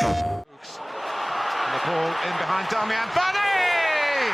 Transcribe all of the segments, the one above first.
And the ball in behind Damian Bunny!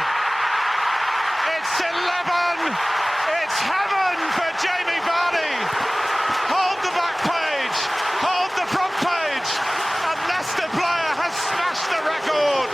It's 11! It's heaven for Jamie Vardy! Hold the back page, hold the front page, and Leicester player has smashed the record!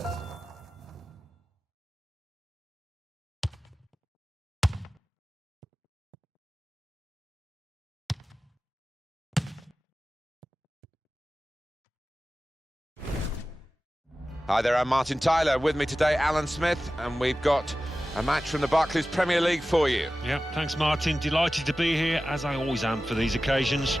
Hi there, I'm Martin Tyler. With me today, Alan Smith, and we've got a match from the Barclays Premier League for you. Yeah, thanks Martin. Delighted to be here, as I always am for these occasions.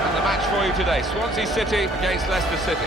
And the match for you today, Swansea City against Leicester City.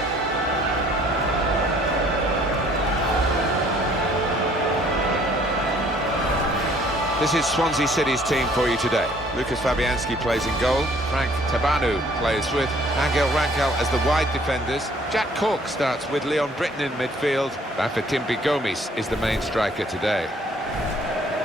This is Swansea City's team for you today. Lucas Fabianski plays in goal. Frank Tabanu plays with Angel Rankel as the wide defenders. Jack Cork starts with Leon Britton in midfield. Bafétimbi Gomis is the main striker today.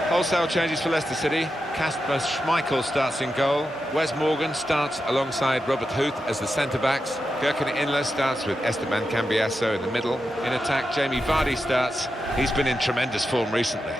Wholesale changes for Leicester City. Kasper Schmeichel starts in goal. Wes Morgan starts alongside Robert Huth as the centre-backs. Gherkin Inler starts with Esteban Cambiasso in the middle. In attack, Jamie Vardy starts. He's been in tremendous form recently.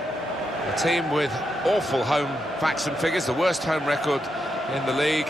A team with awful home facts and figures, the worst home record in the league.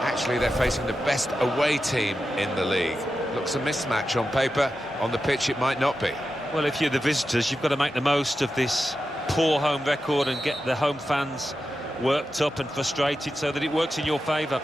Actually, they're facing the best away team in the league. Looks a mismatch on paper. On the pitch, it might not be. Well, if you're the visitors, you've got to make the most of this poor home record and get the home fans worked up and frustrated so that it works in your favour.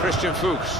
Christian Fuchs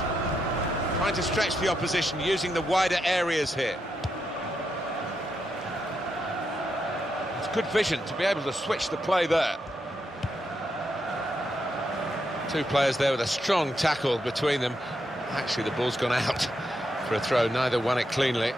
trying to stretch the opposition using the wider areas here. It's good vision to be able to switch the play there. Two players there with a strong tackle between them. Actually, the ball's gone out for a throw. Neither won it cleanly.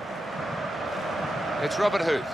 It's Robert Huth.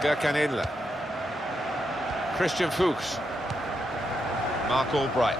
Gürkan Inler. Christian Fuchs. Mark Albright.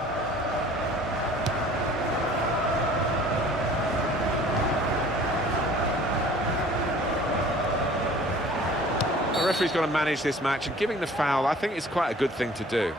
The referee's got to manage this match, and giving the foul, I think, is quite a good thing to do.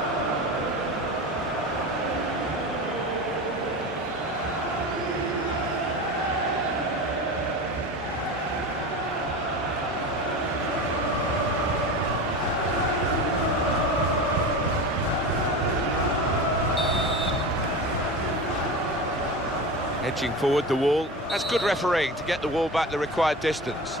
Edging forward the wall. That's good refereeing to get the wall back the required distance.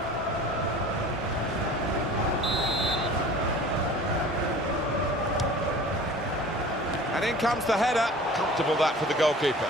And in comes the header. Comfortable that for the goalkeeper.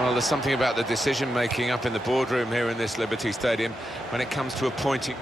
Well, there's something about the decision-making up in the boardroom here in this Liberty Stadium when it comes to appointing.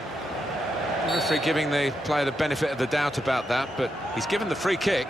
The referee giving the player the benefit of the doubt about that, but he's given the free kick.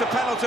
A penalty.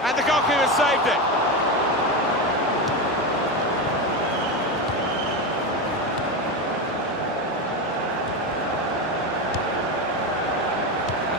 And the goalkeeper saved it.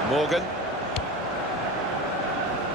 Morgan.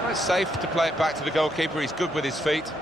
Quite safe to play it back to the goalkeeper. He's good with his feet.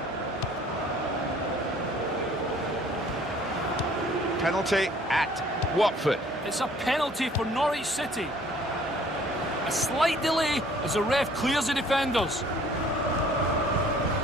Penalty at Watford. It's a penalty for Norwich City. A slight delay as the ref clears the defenders.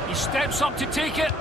He steps up to take it.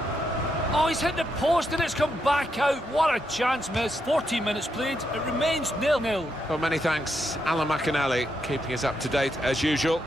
Oh, he's hit the post and it's come back out. What a chance missed. 14 minutes played. It remains 0-0. Well, many thanks, Alan McInally, keeping us up to date as usual.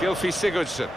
Gylfi Sigurdsson.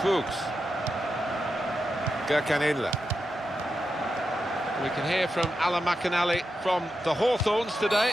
Fuchs. Gürkan Inler. We can hear from Alan McInally from the Hawthorns today.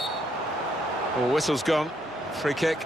Oh, whistle's gone. Free kick.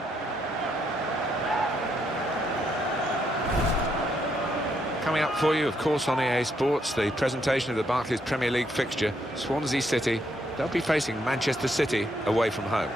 Coming up for you, of course, on EA Sports, the presentation of the Barclays Premier League fixture. Swansea City, they'll be facing Manchester City away from home.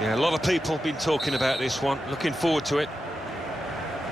Yeah, a lot of people have been talking about this one. Looking forward to it.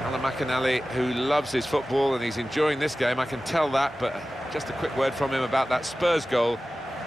Alan McInally, who loves his football, and he's enjoying this game, I can tell that, but just a quick word from him about that Spurs goal.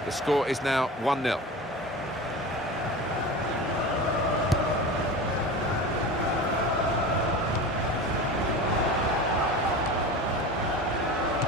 The score is now 1-0.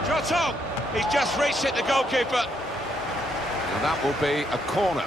Jotong, he's just reached it, the goalkeeper. And that will be a corner.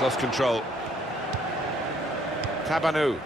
He's lost control. Tabanu.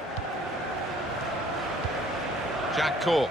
Jack Cork.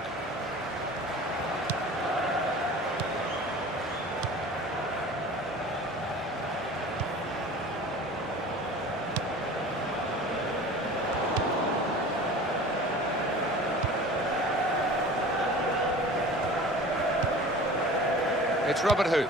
It's Robert Huth.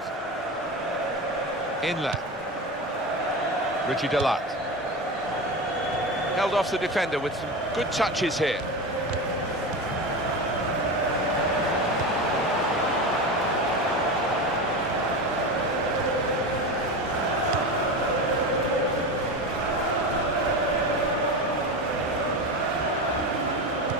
Inler. Richie Deluxe. Held off the defender with some good touches here.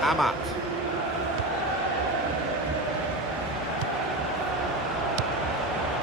Amat.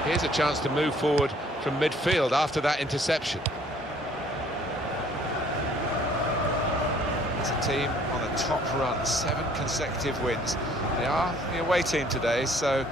Here's a chance to move forward from midfield after that interception. It's a team on a top run, 7 consecutive wins. They are the away team today, so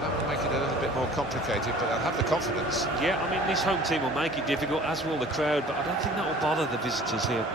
that will make it a little bit more complicated, but they'll have the confidence. Yeah, I mean, this home team will make it difficult, as will the crowd, but I don't think that will bother the visitors here.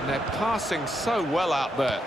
And they're passing so well out there.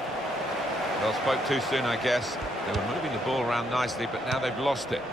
Well, spoke too soon, I guess. They were moving the ball around nicely, but now they've lost it.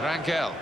Rangel.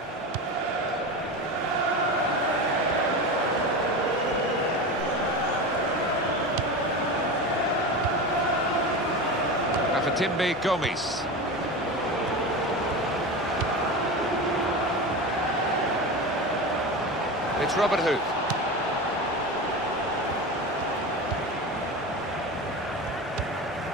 Rafatimbi Gomes. It's Robert Huth.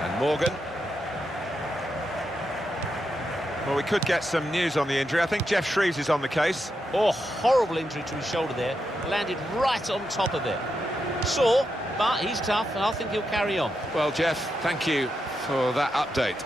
And Morgan. Well, we could get some news on the injury. I think Jeff Shreves is on the case. Oh, horrible injury to his shoulder there. Landed right on top of it. Sore, but he's tough, and I think he'll carry on. Well, Jeff, thank you for that update.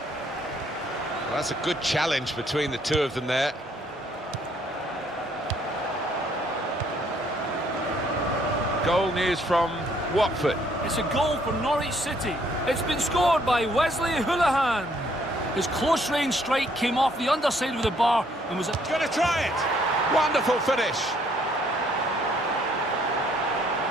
Well, that's a good challenge between the two of them there. Goal news from Watford. It's a goal for Norwich City. It's been scored by Wesley Houlihan. His close-range strike came off the underside of the bar and was... Going to try it! Wonderful finish!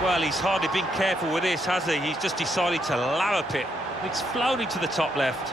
Well, he's hardly been careful with this, has he? He's just decided to lallop it. It's floating to the top left.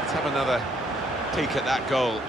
Let's have another peek at that goal.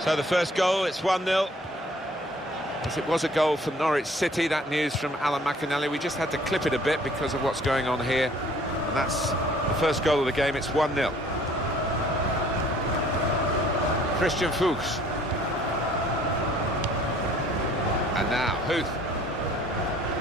So the first goal, it's 1-0. As it was a goal for Norwich City, that news from Alan McAnally. We just had to clip it a bit because of what's going on here. And that's the first goal of the game, it's 1-0. Christian Fuchs. And now, Huth.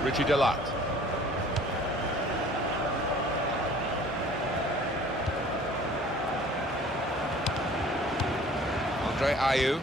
Richie Deluxe. Andre Ayew.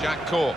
Jack Cork.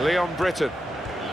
Leon Britton.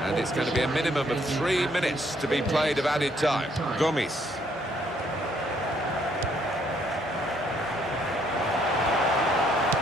And it's going to be a minimum of 3 minutes to be played of added time. Gomes.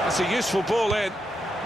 That's a useful ball in.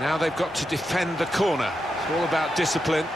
Now they've got to defend the corner. It's all about discipline.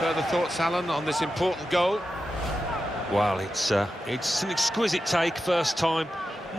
Further thoughts, Alan, on this important goal? Well, it's an exquisite take, first time.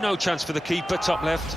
No chance for the keeper, top left.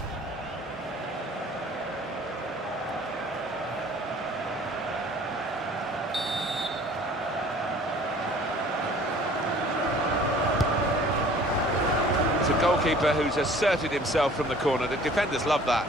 It's a goalkeeper who's asserted himself from the corner. The defenders love that.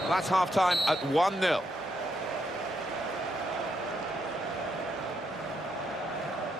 Well, that's half-time at 1-0.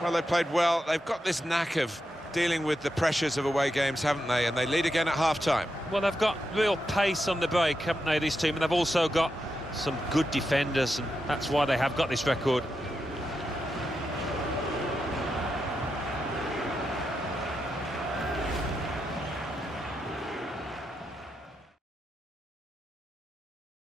Well, they played well. They've got this knack of dealing with the pressures of away games, haven't they? And they lead again at half-time. Well, they've got real pace on the break, haven't they, this team? And they've also got some good defenders, and that's why they have got this record.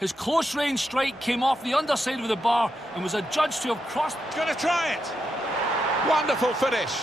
His close-range strike came off the underside of the bar and was adjudged to have crossed. Going to try it. Wonderful finish.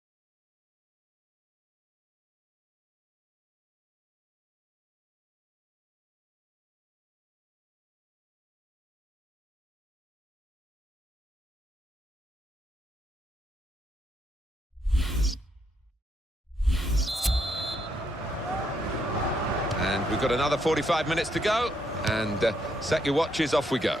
And we've got another 45 minutes to go, and set your watches, off we go.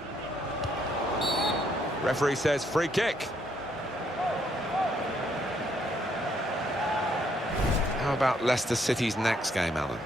Referee says free kick. How about Leicester City's next game, Alan?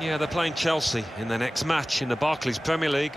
Yeah, they're playing Chelsea in their next match in the Barclays Premier League.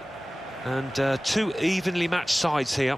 And two evenly matched sides here.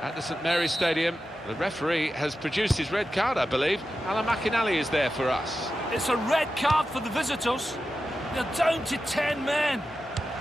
At the St Mary's Stadium, the referee has produced his red card, I believe. Alan McInally is there for us. It's a red card for the visitors. They're down to 10 men.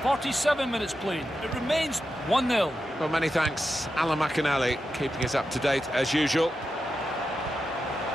47 minutes played. It remains 1-0. Well, many thanks, Alan McInally, keeping us up to date as usual.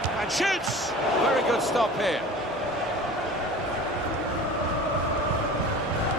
And shoots! Very good stop here.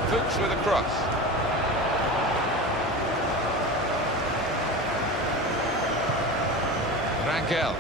Fuchs with a cross. Rangel.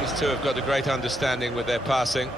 These two have got a great understanding with their passing.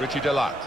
Richie Deluxe.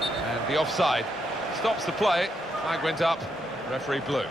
And the offside stops the play. Flag went up. Referee blew.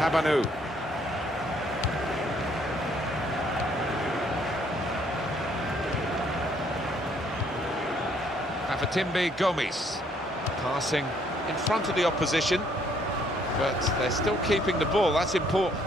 Tabanu. Afatimbe Gomes. Passing in front of the opposition, but they're still keeping the ball. That's important.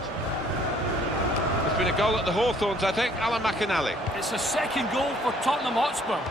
There's been a goal at the Hawthorns, I think. Alan McInally. It's a second goal for Tottenham Hotspur.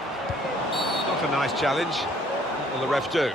Not a nice challenge. What will the ref do?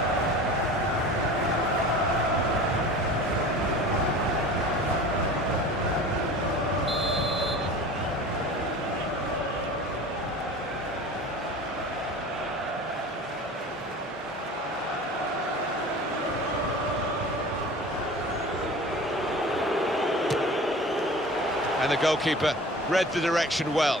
And the goalkeeper read the direction well.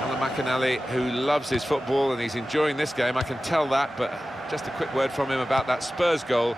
Alan McInally, who loves his football and he's enjoying this game, I can tell that, but just a quick word from him about that Spurs goal.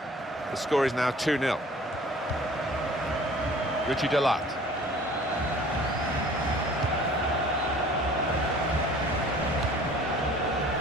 The score is now 2-0. Richie Deluxe.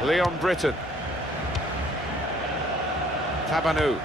Leon Britton. Tabanu.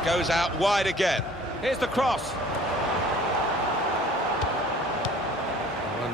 It goes out wide again. Here's the cross.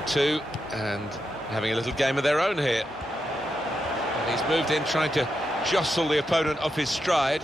1-2, and having a little game of their own here. And he's moved in, trying to jostle the opponent off his stride.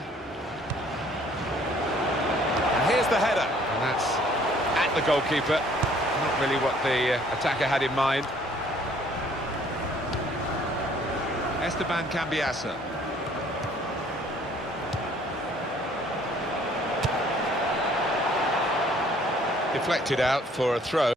And here's the header. And that's at the goalkeeper. Not really what the attacker had in mind. Esteban Cambiasa. Deflected out for a throw.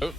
Well,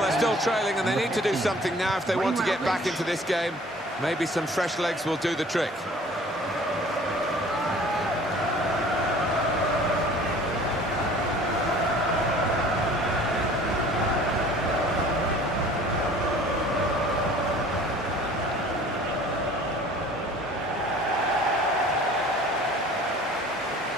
they're still trailing and they need to do something now if they want to get back into this game. Maybe some fresh legs will do the trick.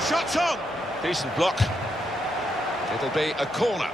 The shot's on. Decent block. It'll be a corner.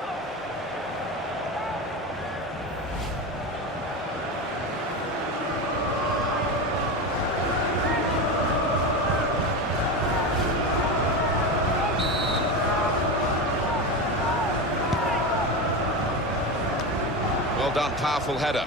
Well done, powerful header.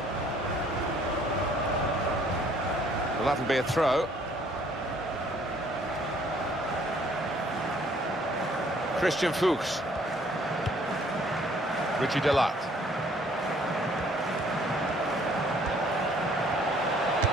Well, that'll be a throw. Christian Fuchs. Richie Deluxe.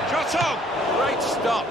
Shot on. Great stop.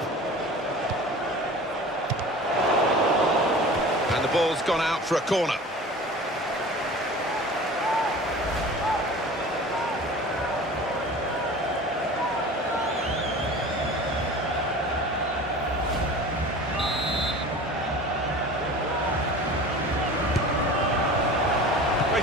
And the ball's gone out for a corner.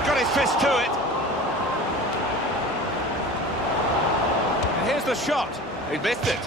got his fist to it. And here's the shot. He missed it.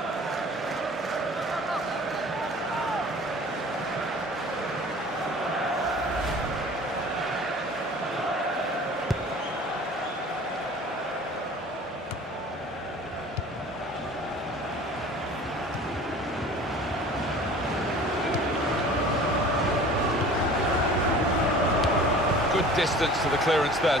Good distance to the clearance then.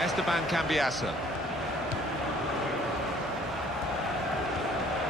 Esteban Cambiasso.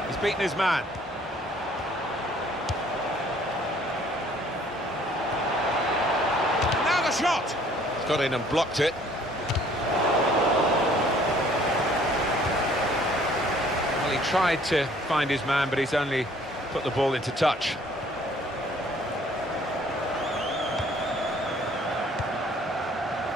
He's beaten his man. Now the shot! He's got in and blocked it. Well, he tried to find his man, but he's only put the ball into touch.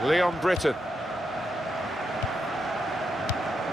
Leon Britton.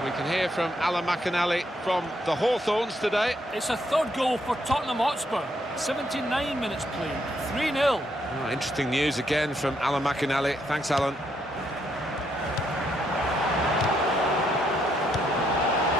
We can hear from Alan McInally from the Hawthorns today. It's a third goal for Tottenham Hotspur. 79 minutes played, 3-0. Oh, interesting news again from Alan McInally. Thanks, Alan.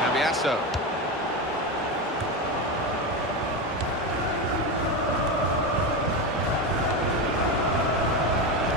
Cambiasso.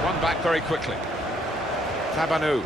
One back very quickly. Tabanu.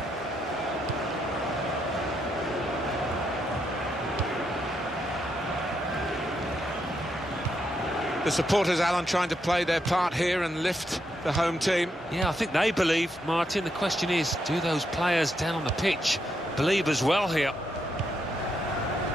The supporters, Alan, trying to play their part here and lift the home team. Yeah, I think they believe, Martin. The question is, do those players down on the pitch believe as well here?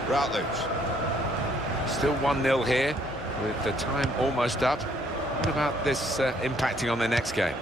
Routledge. Still 1-0 here, with the time almost up. What about this impacting on their next game?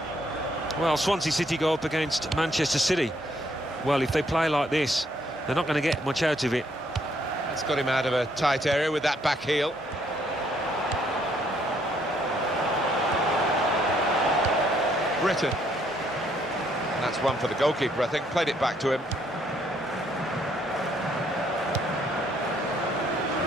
Well, Swansea City go up against Manchester City. Well, if they play like this, they're not going to get much out of it. That's got him out of a tight area with that back heel. Britton. And that's one for the goalkeeper, I think. Played it back to him.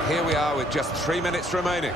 Here we are with just 3 minutes remaining.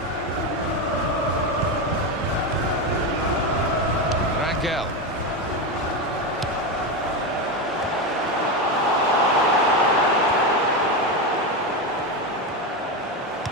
Rangel.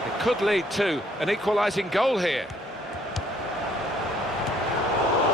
It could lead to an equalising goal here.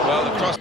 Well, the cross.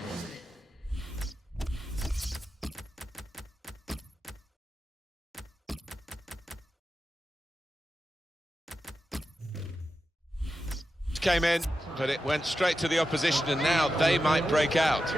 Came in, but it went straight to the opposition, and now they might break out.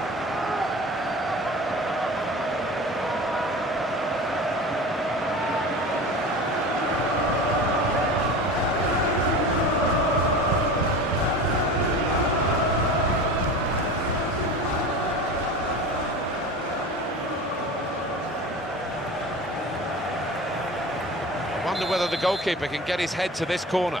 I wonder whether the goalkeeper can get his head to this corner.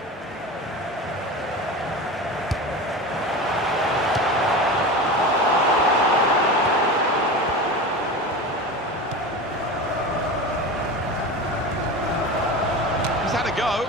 He's had a go.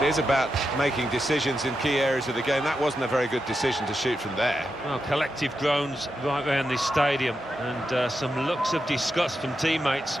It is about making decisions in key areas of the game. That wasn't a very good decision to shoot from there. Well, collective groans right around this stadium, and some looks of disgust from teammates.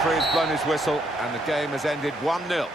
Has blown his whistle and the game has ended 1-0.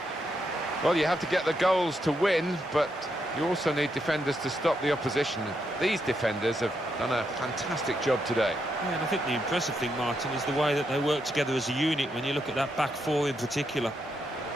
Well, you have to get the goals to win, but you also need defenders to stop the opposition. These defenders have done a fantastic job today. Yeah, and I think the impressive thing, Martin, is the way that they work together as a unit when you look at that back four in particular.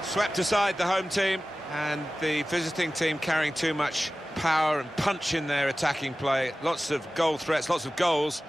Swept aside the home team, and the visiting team carrying too much power and punch in their attacking play. Lots of goal threats, lots of goals.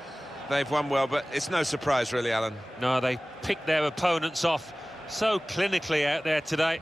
They've won well, but it's no surprise really, Alan. No, they picked their opponents off so clinically out there today.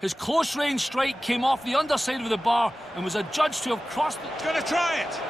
His close-range strike came off the underside of the bar and was adjudged to have crossed the... He's going to try it!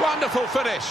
Wonderful finish!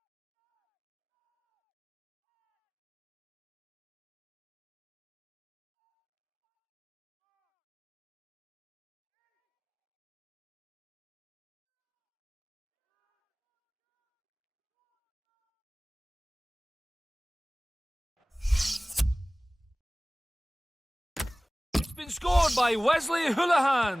Been scored by Wesley Houlihan.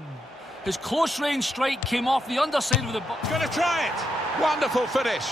His close-range strike came off the underside of the bar. He's going to try it! Wonderful finish!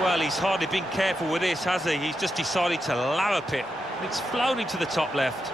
Well, he's hardly been careful with this, has he? He's just decided to lallop it. It's flown into the top left.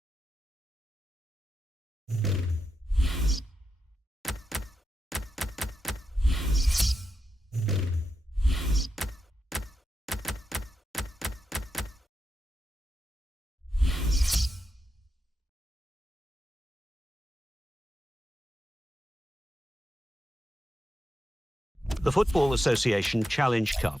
The Football Association Challenge Cup.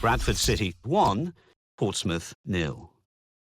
Bradford City 1, Portsmouth 0.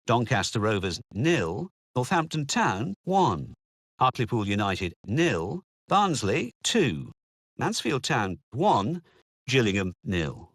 Doncaster Rovers 0, Northampton Town 1. Hartlepool United 0, Barnsley 2. Mansfield Town 1, Gillingham 0.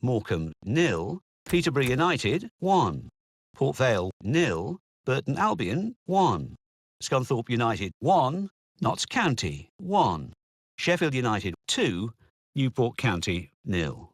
Morecambe 0, Peterborough United 1. Port Vale 0, Burton Albion 1. Scunthorpe United 1, Notts County 1. Sheffield United 2, Newport County 0.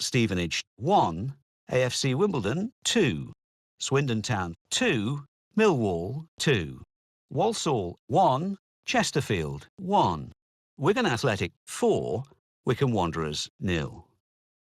Stevenage 1, AFC Wimbledon 2. Swindon Town 2, Millwall 2. Walsall 1, Chesterfield 1. Wigan Athletic 4, Wycombe Wanderers 0.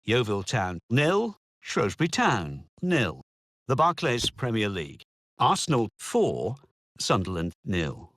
Yeovil Town 0, Shrewsbury Town 0. The Barclays Premier League. Arsenal 4, Sunderland 0.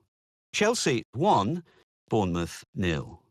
Chelsea 1, Bournemouth 0.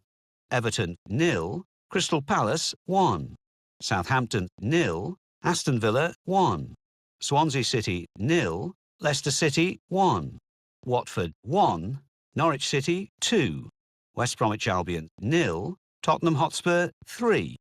Everton 0, Crystal Palace 1. Southampton 0, Aston Villa 1. Swansea City 0, Leicester City 1. Watford 1, Norwich City 2. West Bromwich Albion 0, Tottenham Hotspur 3.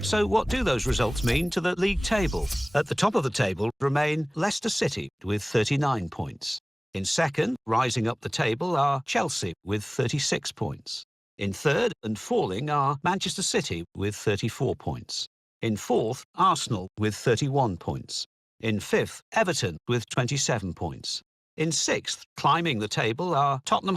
So what do those results mean to the league table? At the top of the table remain Leicester City with 39 points. In second, rising up the table, are Chelsea with 36 points. In third and falling are Manchester City with 34 points. In fourth, Arsenal with 31 points. In fifth, Everton with 27 points. In sixth, climbing the table, are Tottenham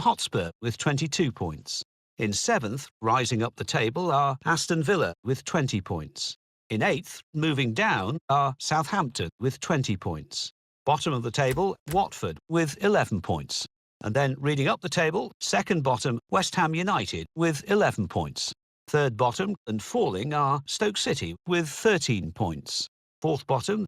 Hotspur with 22 points. In 7th, rising up the table, are Aston Villa with 20 points. In 8th, moving down, are Southampton with 20 points. Bottom of the table, Watford with 11 points. And then reading up the table, second bottom, West Ham United with 11 points. Third bottom and falling are Stoke City with 13 points. Fourth bottom,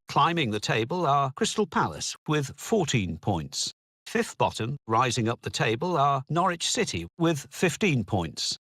climbing the table, are Crystal Palace with 14 points. Fifth bottom, rising up the table, are Norwich City with 15 points.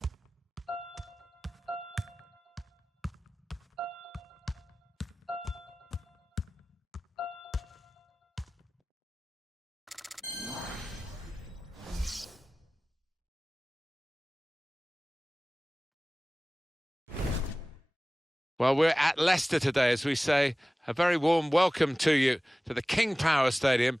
Well, we're at Leicester today, as we say. A very warm welcome to you to the King Power Stadium.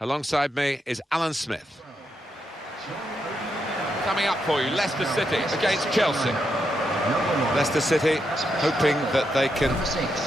Alongside me is Alan Smith. Coming up for you, Leicester City against Chelsea. Leicester City hoping that they can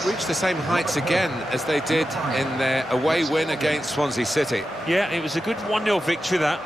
reach the same heights again as they did in their away win against Swansea City. Yeah, it was a good 1-0 victory, that.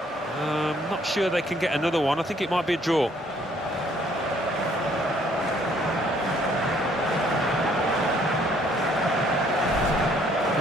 Not sure they can get another one. I think it might be a draw.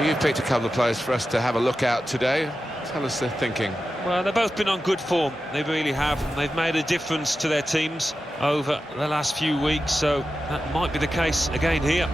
You've picked a couple of players for us to have a look at today. Tell us their thinking. Well, they've both been on good form. They really have. They've made a difference to their teams over the last few weeks, so that might be the case again here.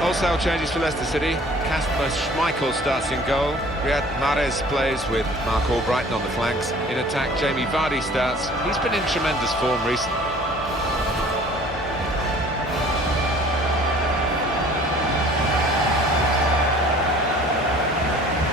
Wholesale changes for Leicester City. Kasper Schmeichel starts in goal. Riyad Mahrez plays with Mark Albrighton on the flanks. In attack, Jamie Vardy starts. He's been in tremendous form recently.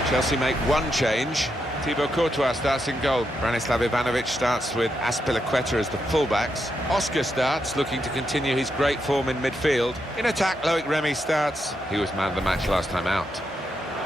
Chelsea make one change. Thibaut Courtois starts in goal. Branislav Ivanovic starts with Azpilicueta as the fullbacks. Oscar starts, looking to continue his great form in midfield. In attack, Loic Remy starts. He was man of the match last time out.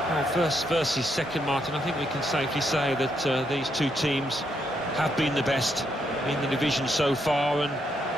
Well, first versus second, Martin, I think we can safely say that these two teams have been the best in the division so far, and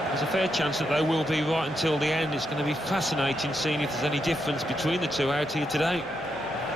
there's a fair chance that they will be right until the end. It's going to be fascinating seeing if there's any difference between the two out here today.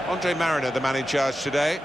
Andre Mariner, the man in charge today.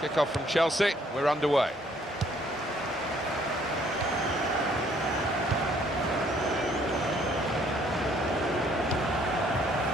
Kick-off from Chelsea, we're underway.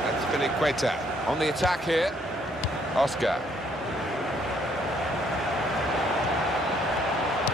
That's Azpilicueta on the attack here. Oscar.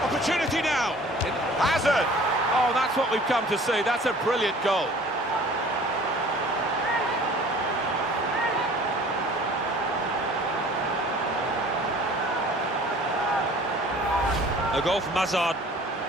Opportunity now. Hazard. Oh, that's what we've come to see. That's a brilliant goal. A goal from Hazard,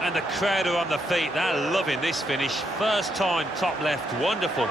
and the crowd are on the feet. They're loving this finish. First time, top left, wonderful.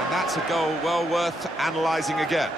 And that's a goal well worth analysing again.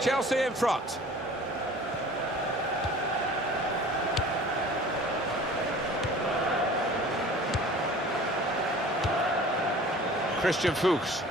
Chelsea in front. Christian Fuchs.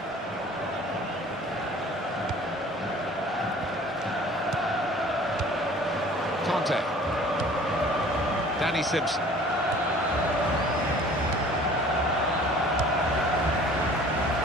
Conte. Danny Simpson.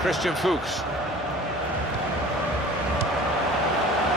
Christian Fuchs.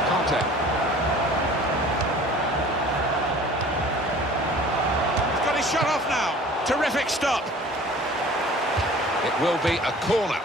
Conte. He's got his shot off now. Terrific stop. It will be a corner.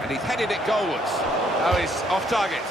And he's headed it goalwards. Oh, he's off target.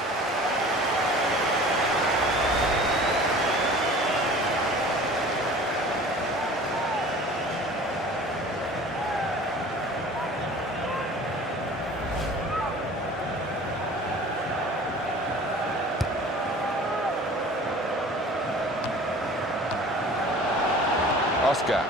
Oscar.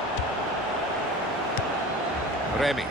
Remy.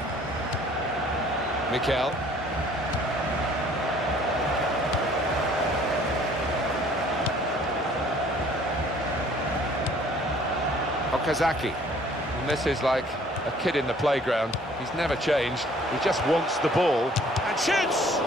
Mikel. Okazaki. And this is like a kid in the playground. He's never changed. He just wants the ball. And shoots!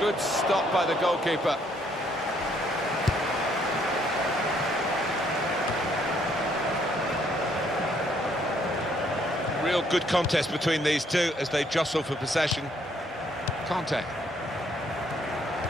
Good stop by the goalkeeper. Real good contest between these two as they jostle for possession. Conte.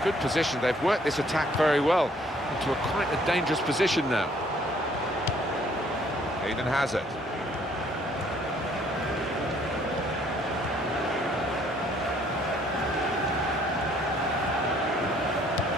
Good position. They've worked this attack very well into quite a dangerous position now. Eden Hazard.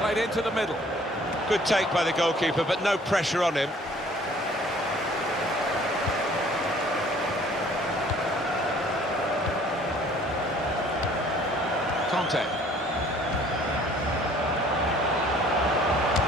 Played into the middle. Good take by the goalkeeper, but no pressure on him. Conte.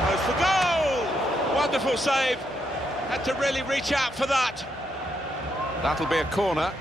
Goes for goal! Wonderful save. Had to really reach out for that. That'll be a corner.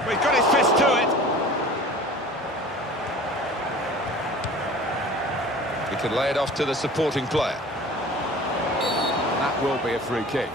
Well, he's got his fist to it. He can lay it off to the supporting player. That will be a free kick.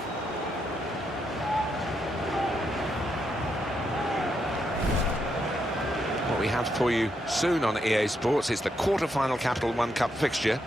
What we have for you soon on EA Sports is the quarter-final Capital One Cup fixture.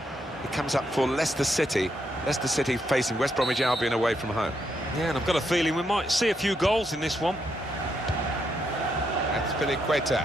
It comes up for Leicester City. Leicester City facing West Bromwich Albion away from home. Yeah, and I've got a feeling we might see a few goals in this one. That's Piliqueta.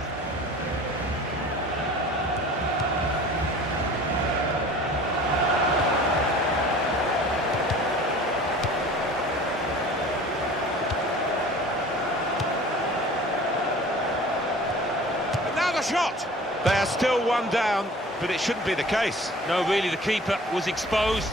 Shot. They are still one down, but it shouldn't be the case. No, really, the keeper was exposed,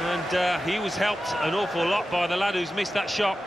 and he was helped an awful lot by the lad who's missed that shot.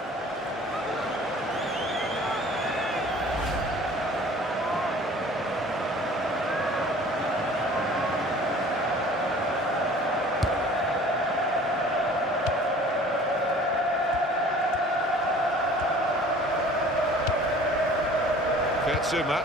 Kurtzuma.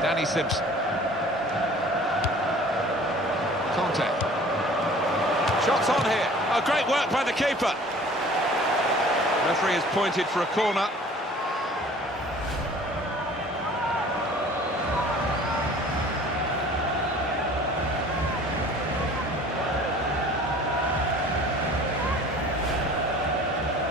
Danny Simpson. Conte. Shots on here. Oh, great work by the keeper. Referee has pointed for a corner.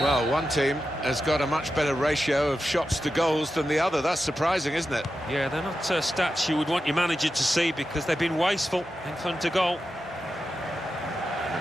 Well, one team has got a much better ratio of shots to goals than the other. That's surprising, isn't it? Yeah, they're not stats you would want your manager to see because they've been wasteful in front of goal.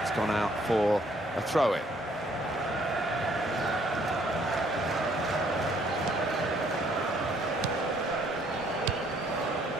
It's gone out for a throw-in.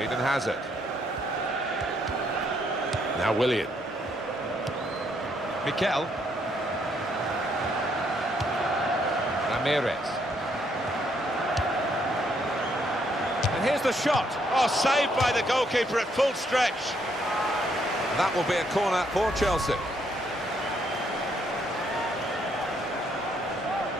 Eden Hazard. Now Willian. Mikel. Ramirez. And here's the shot. Oh, saved by the goalkeeper at full stretch. That will be a corner for Chelsea.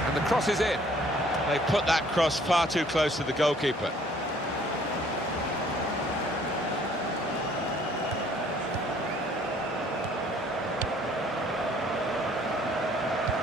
And the cross is in. They put that cross far too close to the goalkeeper.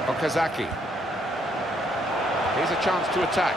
Okazaki. Here's a chance to attack.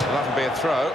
Well, that'll be a throw.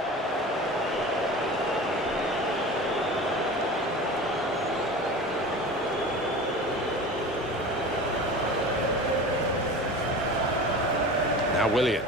Now Willian.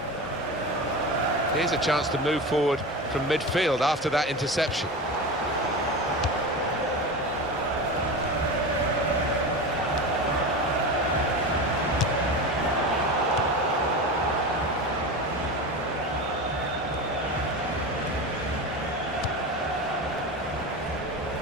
Here's a chance to move forward from midfield after that interception.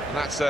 And that's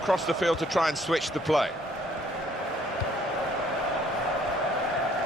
across the field to try and switch the play.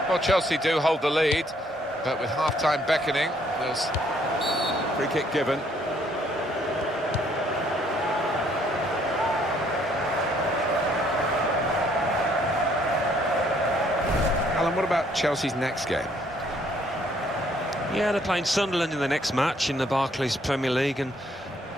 Well, Chelsea do hold the lead, but with half-time beckoning, there's free kick given. Alan, what about Chelsea's next game? Yeah, they're playing Sunderland in the next match in the Barclays Premier League, and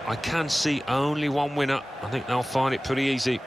I can see only one winner. I think they'll find it pretty easy.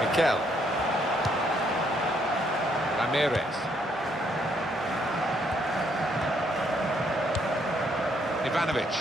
Mikel. Ramirez. Ivanovic.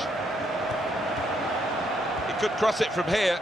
He could cross it from here,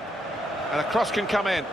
and a cross can come in.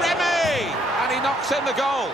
Remy! And he knocks in the goal.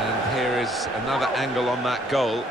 And here is another angle on that goal.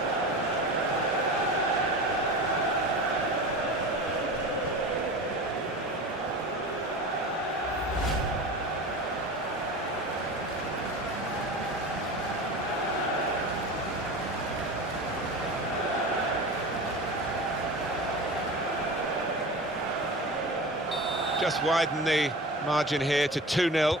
Just widen the margin here to 2-0.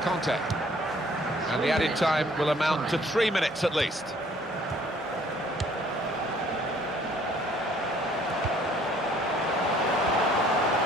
Conte. And the added time will amount to 3 minutes at least.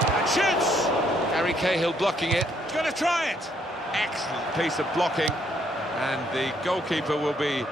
And shoots! Gary Cahill blocking it. He's going to try it. Excellent piece of blocking. And the goalkeeper will be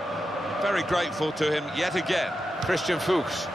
very grateful to him yet again. Christian Fuchs.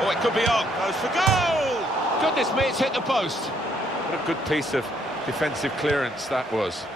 Oh, it could be on. Goes for goal! Goodness me, it's hit the post. What a good piece of defensive clearance that was.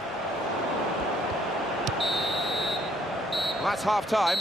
Well, that's half-time,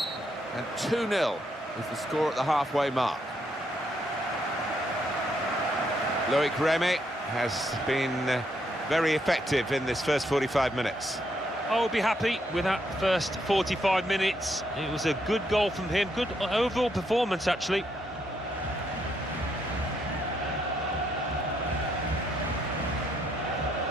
and 2-0 is the score at the halfway mark. Loic Remy has been very effective in this first 45 minutes. I would be happy with that first 45 minutes. It was a good goal from him, good overall performance actually.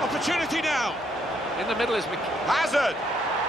Opportunity now. In the middle is Hazard.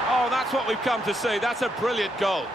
Oh, that's what we've come to see. That's a brilliant goal.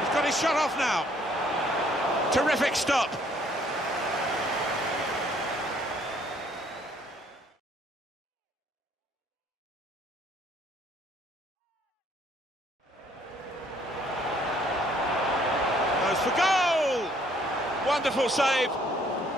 He's got his shot off now. Terrific stop. Goes for goal. Wonderful save.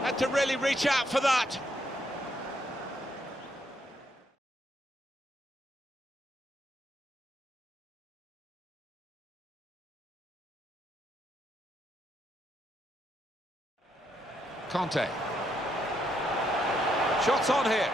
Had to really reach out for that. Conte. Shots on here.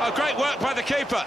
Oh, great work by the keeper.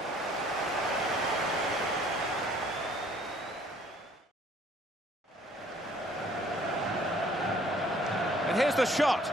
And here's the shot.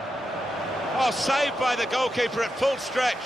Oh, saved by the goalkeeper at full stretch.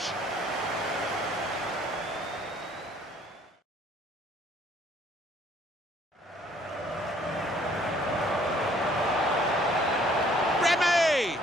Remy!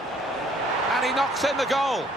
And he knocks in the goal.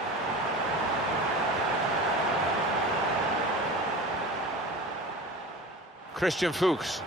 Christian Fuchs.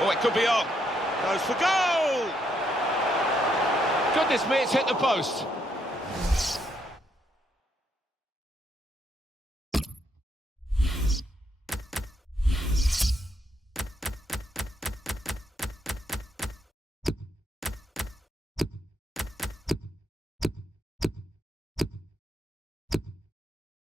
Oh, it could be on. Goes for goal! Goodness me, it's hit the post.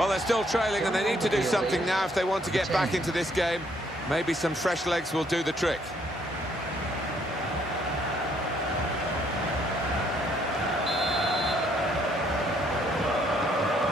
Well, they're still trailing and they need to do something now if they want to get back into this game. Maybe some fresh legs will do the trick.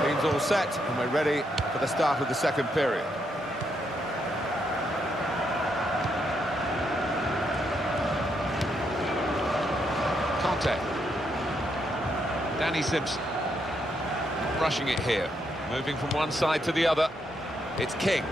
Team's all set and we're ready for the start of the second period. Conte. Danny Simpson. Not rushing it here. Moving from one side to the other. It's King.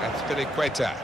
That's Filiqueta.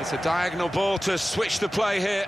It's a diagonal ball to switch the play here.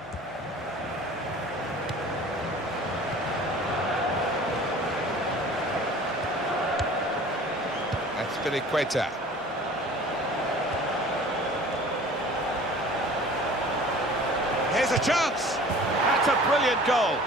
That's Piliqueta. Here's a chance. That's a brilliant goal.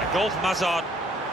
A goal from Hazard,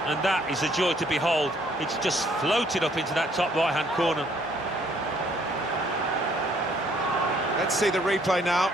and that is a joy to behold. It's just floated up into that top right-hand corner. Let's see the replay now.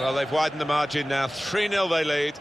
Well, they've widened the margin now. 3-0 they lead.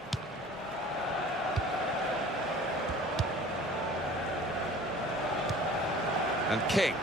And King.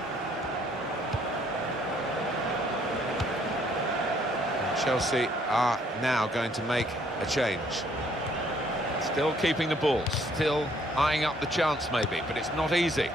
And Chelsea are now going to make a change. Still keeping the ball, still eyeing up the chance maybe, but it's not easy.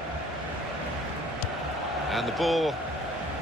And the ball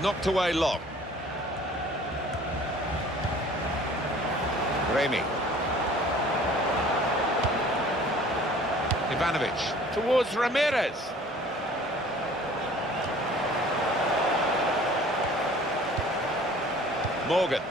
knocked away long. Remy. Ivanovic towards Ramirez. Morgan.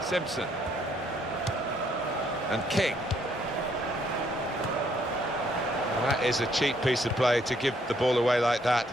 Simpson. And King. Well, that is a cheap piece of play to give the ball away like that.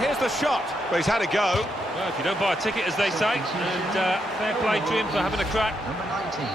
Here's the shot. Well, he's had a go. Well, if you don't buy a ticket, as they say, and fair play to him for having a crack. Number 19.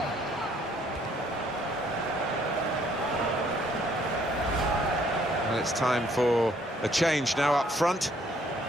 Well, it's time for a change now up front.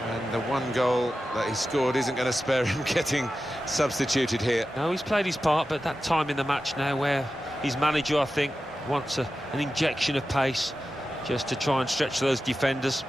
And the one goal that he scored isn't going to spare him getting substituted here. No, he's played his part, but that time in the match now where his manager, I think, wants an injection of pace just to try and stretch those defenders.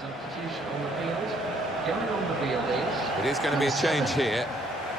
Substitution on the field. Going on the field is... It is going to be a change here,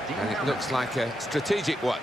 and it looks like a strategic one.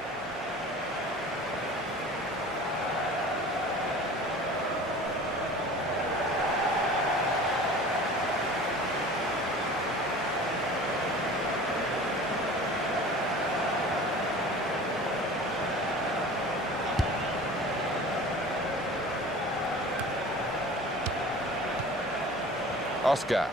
Oscar.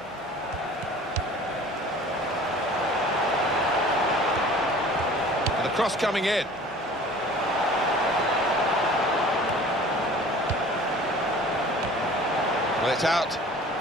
And the cross coming in. Well, it's out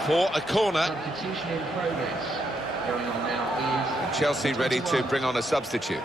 for a corner. Substitution in progress. Going on now is... Chelsea ready to bring on a substitute.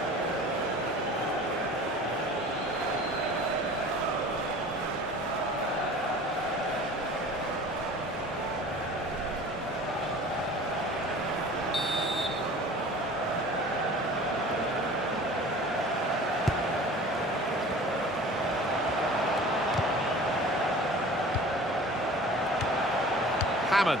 Hammond.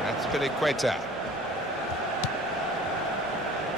That's Piliqueta.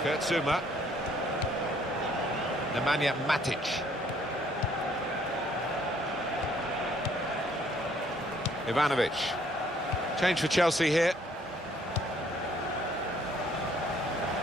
Kurtzuma. Nemanja Matic. Ivanovic. Change for Chelsea here.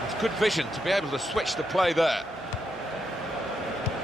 It's good vision to be able to switch the play there.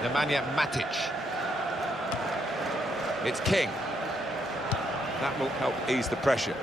Nemanja Matic. It's King. That will help ease the pressure.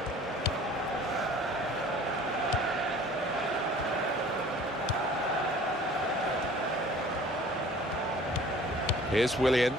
Here's Willian.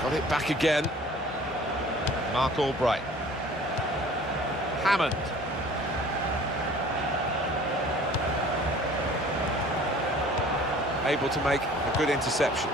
Got it back again. Mark Albright. Hammond. Able to make a good interception.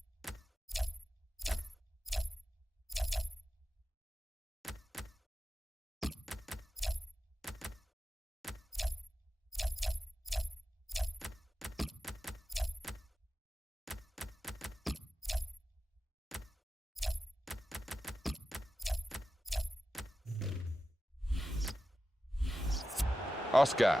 Oscar.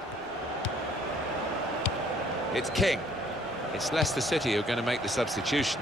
It's King. It's Leicester City who are going to make the substitution.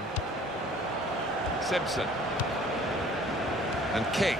Simpson. And King.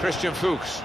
Christian Fuchs.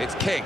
It's King.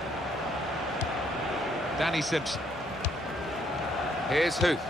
Danny Simpson. Here's Huth.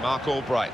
Mark Albright.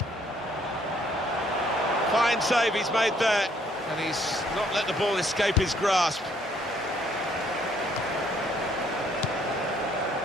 Fine save he's made there. And he's Not let the ball escape his grasp.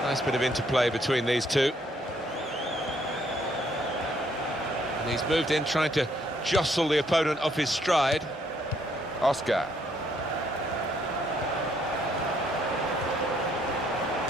nice bit of interplay between these two. And he's moved in trying to jostle the opponent off his stride. Oscar.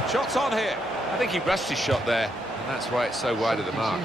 Shots on here. I think he rushed his shot there, and that's why it's so wide of the mark.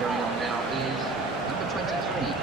Going on now is number 23.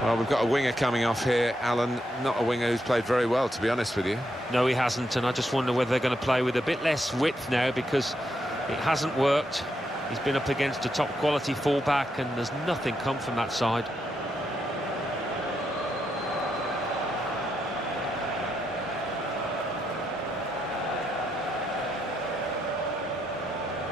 Well, we've got a winger coming off here, Alan. Not a winger who's played very well, to be honest with you. No, he hasn't, and I just wonder whether they're going to play with a bit less width now, because it hasn't worked. He's been up against a top-quality full-back, and there's nothing come from that side.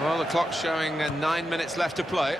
Well, the clock's showing 9 minutes left to play.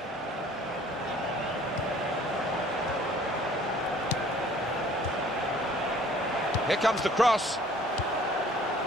Here comes the cross.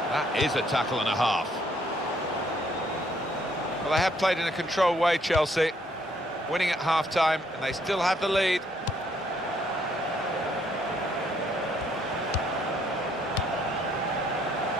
That is a tackle and a half. Well, they have played in a controlled way, Chelsea, winning at half-time, and they still have the lead.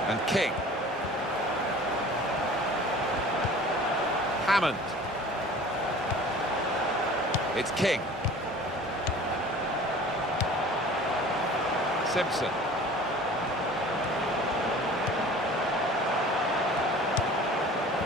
And King. Hammond. It's King. Simpson.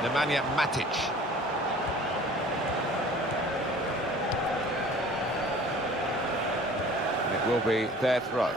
Nemanja Matic. And it will be their throw.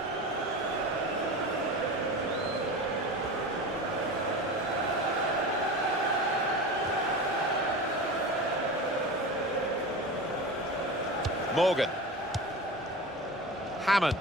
Morgan. Hammond.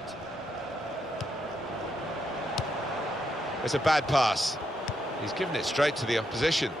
It's a bad pass. He's given it straight to the opposition.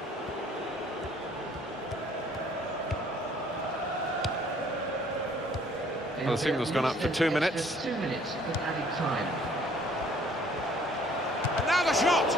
Well, the signal's gone up for 2 minutes. 2 minutes of added time. And now the shot!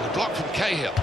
And a block from Cahill.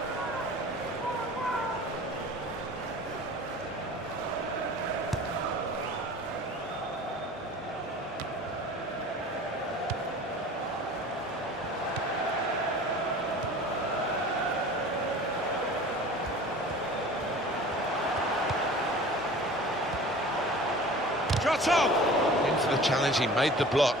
Shot on! In for the challenge, he made the block.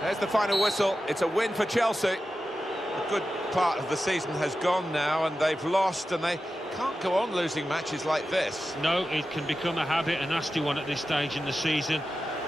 There's the final whistle. It's a win for Chelsea. A good part of the season has gone now, and they've lost, and they can't go on losing matches like this. No, it can become a habit, a nasty one at this stage in the season.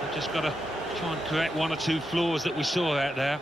They've just got to try and correct one or two flaws that we saw out there.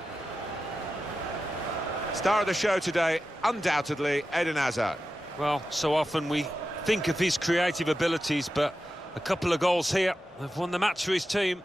Star of the show today, undoubtedly, Eden Hazard. Well, so often we think of his creative abilities, but a couple of goals here have won the match for his team.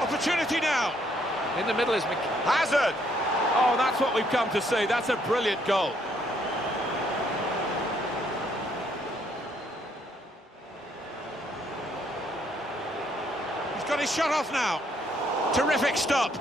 Opportunity now. In the middle is Hazard. Oh, that's what we've come to see. That's a brilliant goal. He's got his shot off now. Terrific stop.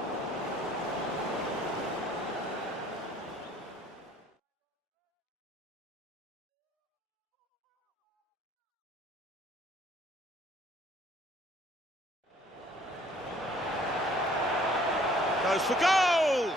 Goes for goal!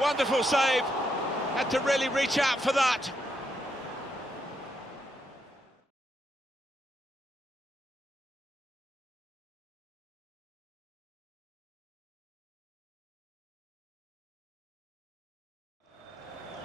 Wonderful save. Had to really reach out for that.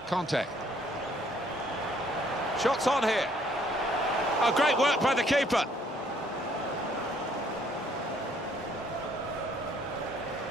Conte. Shots on here. Oh, great work by the keeper.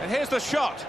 And here's the shot.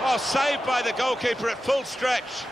Oh, saved by the goalkeeper at full stretch.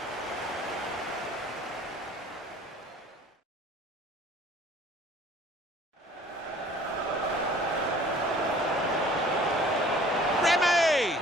Remy!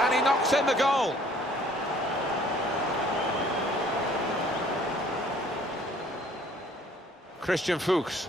And he knocks in the goal. Christian Fuchs.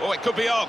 Oh, it could be on.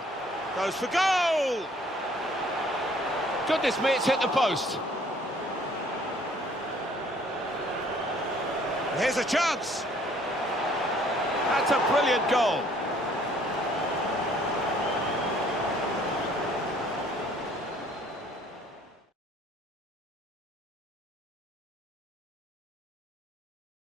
Goes for goal! Goodness me, it's hit the post. Here's a chance. That's a brilliant goal.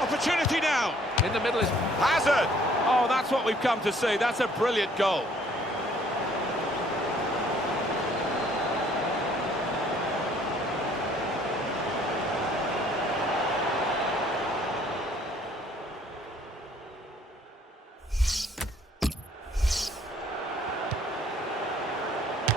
Opportunity now. In the middle is Hazard. Oh, that's what we've come to see. That's a brilliant goal.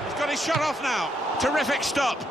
He's got his shot off now. Terrific stop.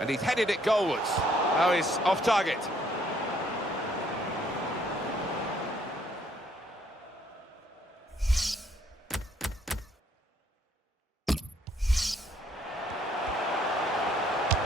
And he's headed it goalwards. Oh, he's off target.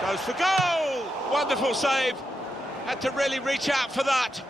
Goes for goal! Wonderful save. Had to really reach out for that.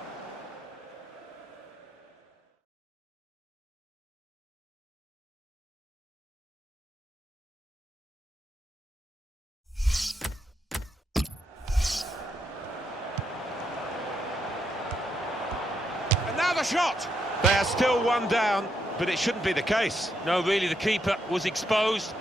And now the shot. They are still one down, but it shouldn't be the case. No, really, the keeper was exposed,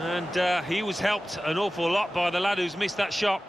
and he was helped an awful lot by the lad who's missed that shot.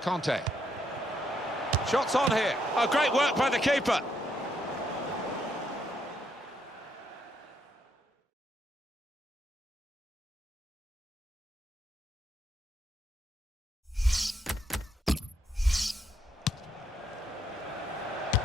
Conte. Shots on here. Oh, great work by the keeper.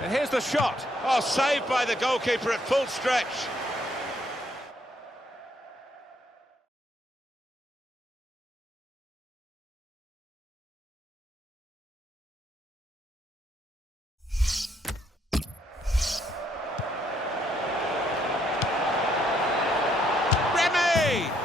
And here's the shot. Oh, saved by the goalkeeper at full stretch.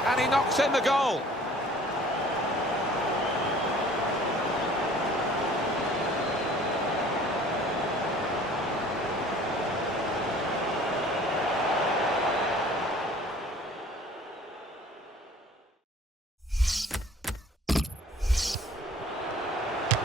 And he knocks in the goal.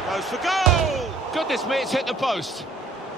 Goes for goal! Goodness me, it's hit the post.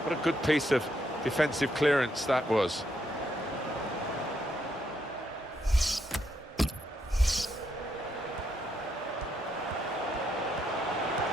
What a good piece of defensive clearance that was.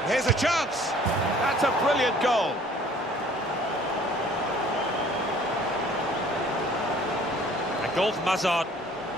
Here's a chance. That's a brilliant goal. A goal from Hazard,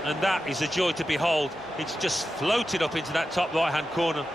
and that is a joy to behold. It's just floated up into that top right-hand corner.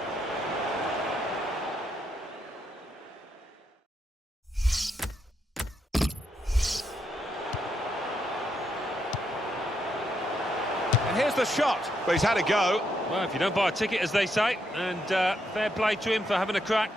And here's the shot. But he's had a go. Well, if you don't buy a ticket, as they say, and fair play to him for having a crack.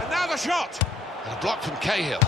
And now the shot. And a block from Cahill.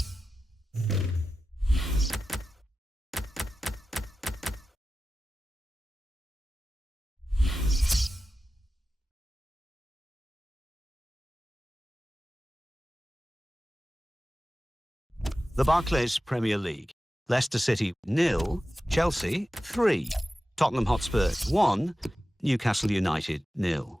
The Barclays Premier League. Leicester City 0, Chelsea 3, Tottenham Hotspur 1, Newcastle United 0.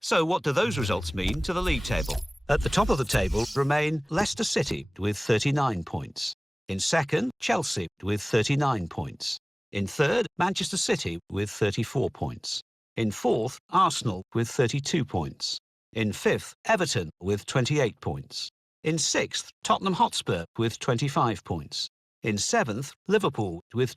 So what do those results mean to the league table? At the top of the table remain Leicester City with 39 points. In second, Chelsea with 39 points. In third, Manchester City with 34 points. In fourth, Arsenal with 32 points. In fifth, Everton with 28 points. In sixth, Tottenham Hotspur with 25 points. In seventh, Liverpool with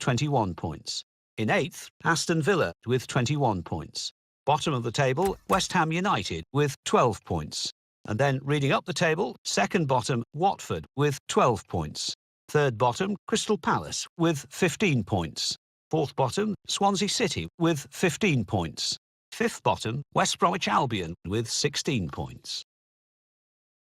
21 points. In eighth, Aston Villa with 21 points. Bottom of the table, West Ham United with 12 points. And then reading up the table, second bottom, Watford with 12 points. Third bottom, Crystal Palace with 15 points. Fourth bottom, Swansea City with 15 points. Fifth bottom, West Bromwich Albion with 16 points.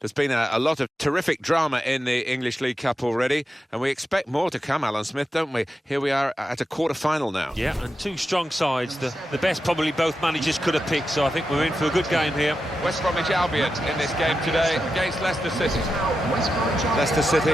There's been a lot of terrific drama in the English League Cup already, and we expect more to come, Alan Smith, don't we? Here we are at a quarter-final now. Yeah, and two strong sides. The best probably both managers could have picked, so I think we're in for a good game here. West Bromwich Albion in this game today against Leicester City. Leicester City,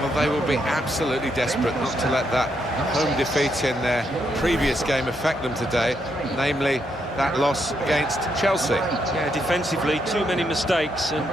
well, they will be absolutely desperate not to let that home defeat in their previous game affect them today, namely that loss against Chelsea. Yeah, defensively, too many mistakes, and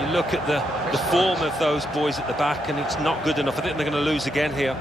you look at the form of those boys at the back, and it's not good enough. I think they're going to lose again here.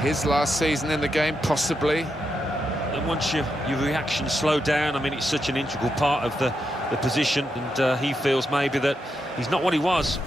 His last season in the game, possibly. And once your reaction slow down, I mean, it's such an integral part of the position, and he feels maybe that he's not what he was.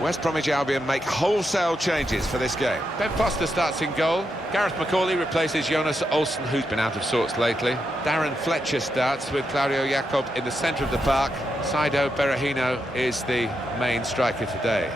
West Bromwich Albion make wholesale changes for this game. Ben Foster starts in goal. Gareth McCauley replaces Jonas Olsen, who's been out of sorts lately. Darren Fletcher starts with Claudio Jacob in the centre of the park. Saido Berahino is the main striker today.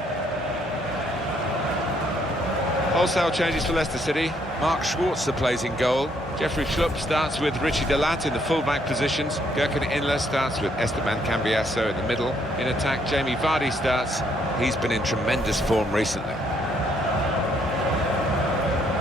Wholesale changes for Leicester City. Mark Schwarzer plays in goal. Jeffrey Schlupp starts with Richie Delat in the full-back positions. Gürkan Inler starts with Esteban Cambiasso in the middle. In attack, Jamie Vardy starts. He's been in tremendous form recently.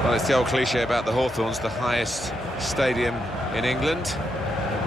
Well, it's the old cliche about the Hawthorns, the highest stadium in England,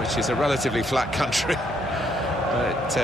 which is a relatively flat country. But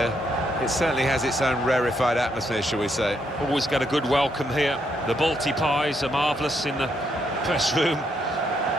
it certainly has its own rarefied atmosphere, shall we say. Always got a good welcome here. The Balti pies are marvellous in the press room.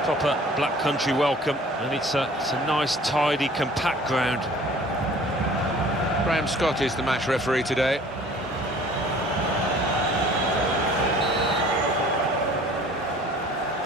Proper black country welcome, and it's a nice, tidy, compact ground. Graham Scott is the match referee today.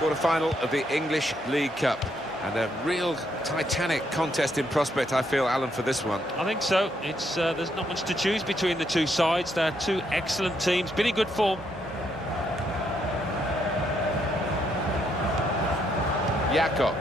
Quarter-final of the English League Cup, and a real titanic contest in prospect, I feel, Alan, for this one. I think so. It's there's not much to choose between the two sides. They're two excellent teams, been in good form. Jakob.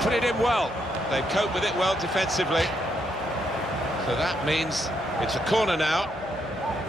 Put it in well. They've coped with it well defensively. So that means it's a corner now.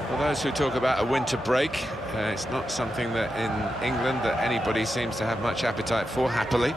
For those who talk about a winter break, it's not something that in England that anybody seems to have much appetite for, happily.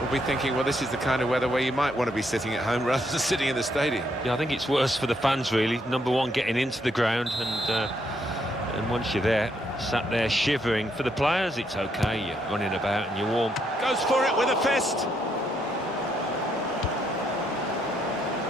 We'll be thinking, well, this is the kind of weather where you might want to be sitting at home rather than sitting in the stadium. Yeah, I think it's worse for the fans, really. Number one, getting into the ground, and once you're there, sat there shivering. For the players, it's okay, you're running about and you're warm. Goes for it with a fist.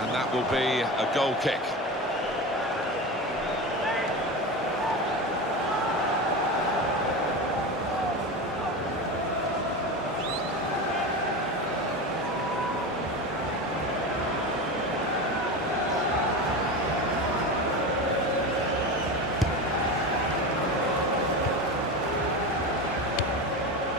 And that will be a goal kick.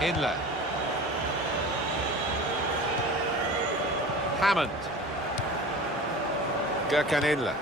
Inler. Hammond. Gürkan Inler.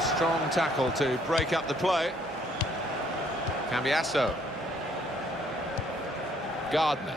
Strong tackle to break up the play. Cambiasso. Gardner.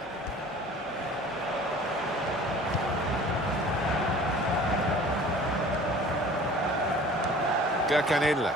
Gürkan Inler.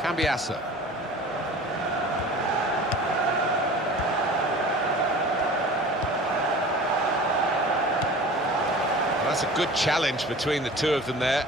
Cambiasso. That's a good challenge between the two of them there.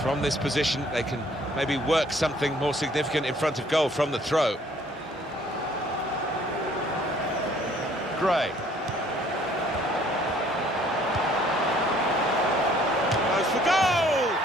From this position, they can maybe work something more significant in front of goal from the throw. Gray. Goes for goal!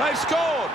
They've scored!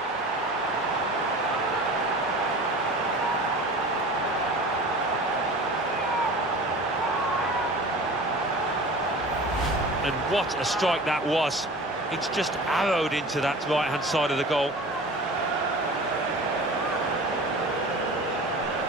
And what a strike that was. It's just arrowed into that right-hand side of the goal.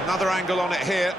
Another angle on it here.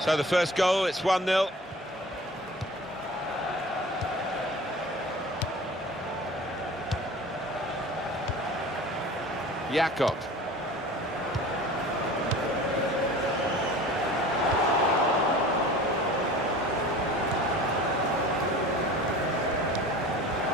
So the first goal, it's 1-0. Jakob.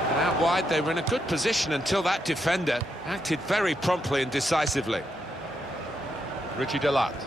And out wide, they were in a good position until that defender acted very promptly and decisively. Richie Deluxe.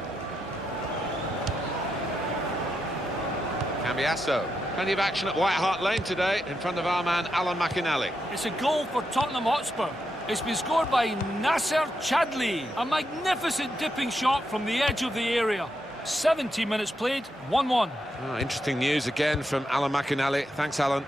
Cambiasso. Plenty of action at White Hart Lane today in front of our man Alan McInally. It's a goal for Tottenham Hotspur. It's been scored by Nasser Chadli. A magnificent dipping shot from the edge of the area. 70 minutes played, 1-1. Oh, interesting news again from Alan McInally. Thanks, Alan.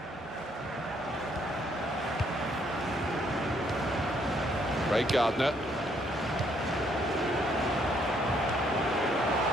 Ray Gardner.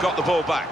Got the ball back.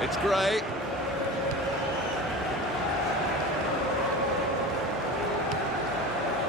It's Gray.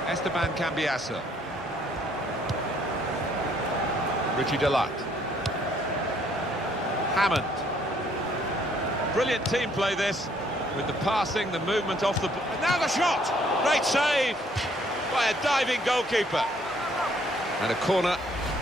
Esteban Cambiasso. Richie Deluxe. Hammond. Brilliant team play this, with the passing, the movement off the ball. And now the shot! Great save by a diving goalkeeper. And a corner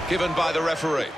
given by the referee.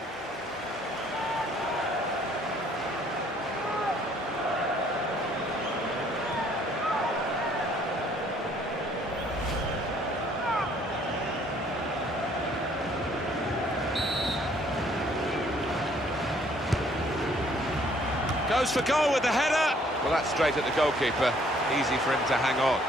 Goes for goal with the header. Well, that's straight at the goalkeeper. Easy for him to hang on.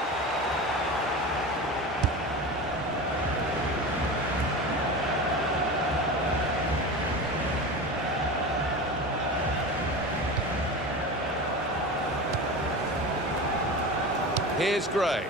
Here's Gray.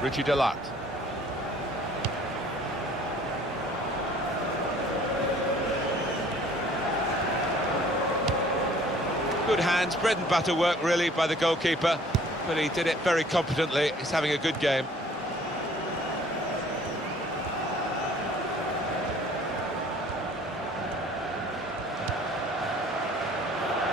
Richie Deluxe. Good hands, bread and butter work really by the goalkeeper, but he did it very competently. He's having a good game.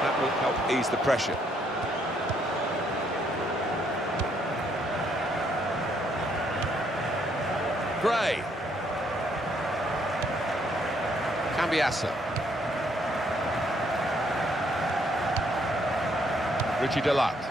That will help ease the pressure. Gray. Cambiasso. Richie Deluxe.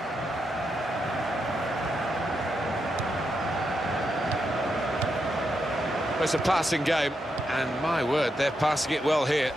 It's a passing game, and my word, they're passing it well here.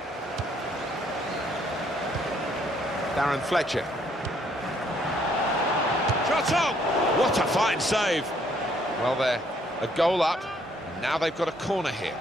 Darren Fletcher. Shot on! What a fine save! Well, they're a goal up, and now they've got a corner here.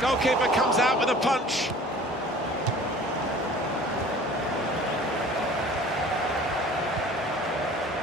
Goalkeeper comes out with a punch.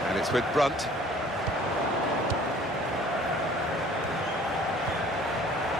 And it's with Brunt.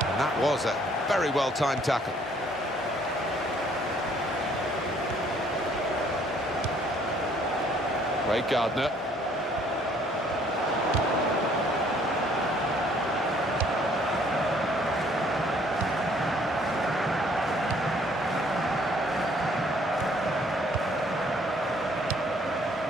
And that Was a very well-timed tackle. Craig Gardner.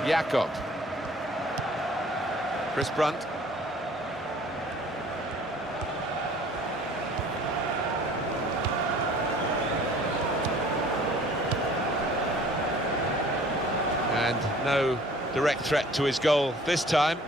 Jakob. Chris Brunt. And no direct threat to his goal this time.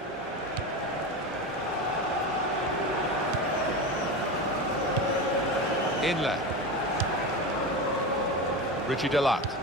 Inlet. Richie Deluxe.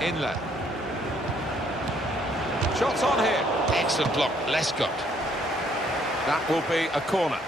Inlet. Shots on here. Excellent block, Lescott. That will be a corner.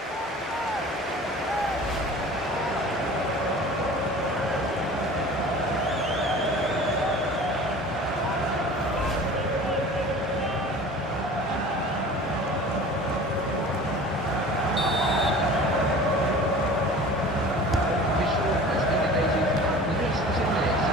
Official has indicated that release was in minutes.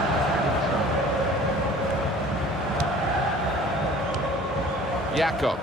Jakob.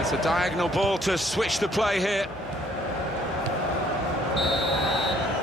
It's a diagonal ball to switch the play here.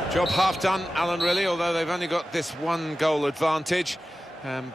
Job half done, Alan, really, although they've only got this one goal advantage.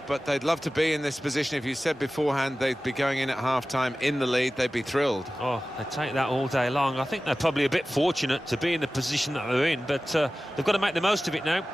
But they'd love to be in this position. If you said beforehand they'd be going in at half-time in the lead, they'd be thrilled. Oh, they take that all day long. I think they're probably a bit fortunate to be in the position that they're in, but they've got to make the most of it now.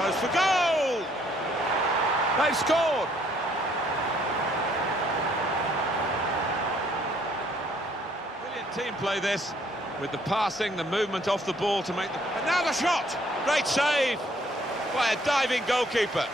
Goes for goal! They've scored! Brilliant team play this, with the passing, the movement off the ball to make the... And now the shot! Great save by a diving goalkeeper.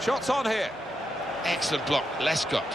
Shots on here. Excellent block, Lescott.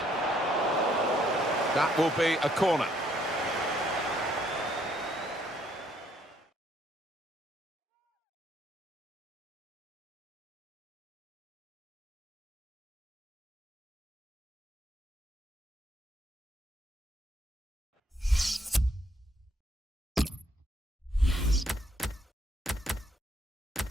That will be a corner.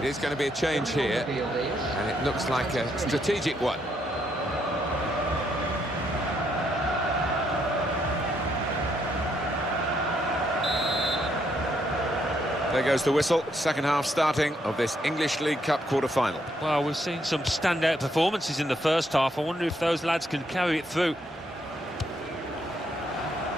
It is going to be a change here, and it looks like a strategic one. There goes the whistle. Second half starting of this English League Cup quarter-final. Well, we've seen some standout performances in the first half. I wonder if those lads can carry it through.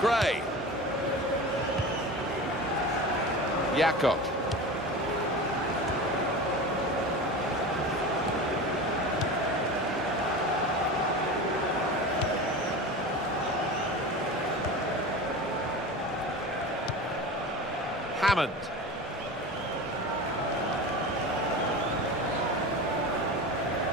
Gray. Jakob. Hammond.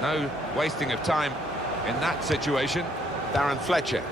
No wasting of time in that situation. Darren Fletcher.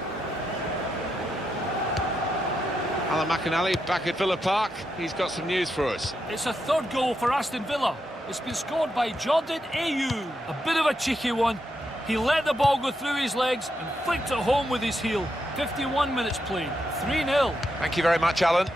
Alan McInally back at Villa Park. He's got some news for us. It's a third goal for Aston Villa. It's been scored by Jordan Ayew. A bit of a cheeky one. He let the ball go through his legs and flicked it home with his heel. 51 minutes played. 3-0. Thank you very much, Alan.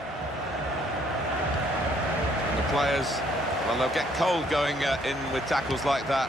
And the players, well, they'll get cold going in with tackles like that,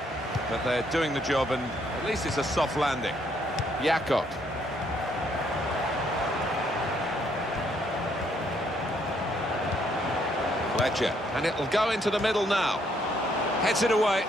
but they're doing the job, and at least it's a soft landing. Jakob. Fletcher, and it'll go into the middle now. Heads it away.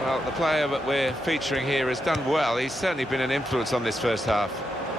Well, the player that we're featuring here has done well. He's certainly been an influence on this first half.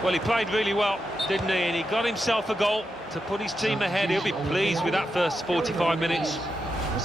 Well, he played really well, didn't he? And he got himself a goal to put his team ahead. He'll be pleased with that first 45 minutes.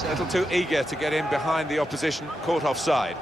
A little too eager to get in behind the opposition, caught offside.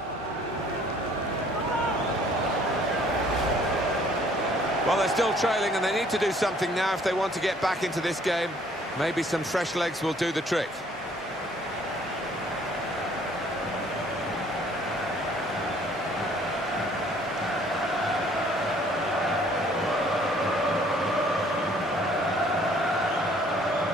Well, they're still trailing, and they need to do something now if they want to get back into this game. Maybe some fresh legs will do the trick.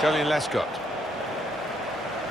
Julian Lescott.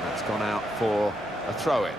That's gone out for a throw-in.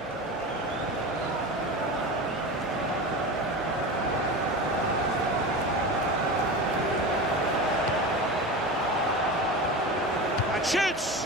And shoots!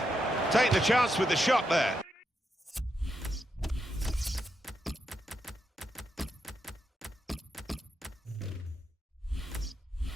Take the chance with the shot there.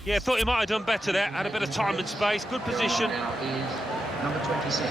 Yeah, thought he might have done better there. Had a bit of time and space. Good position. Now is number 26.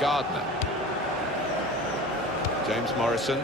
Gardner. James Morrison.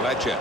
Fletcher.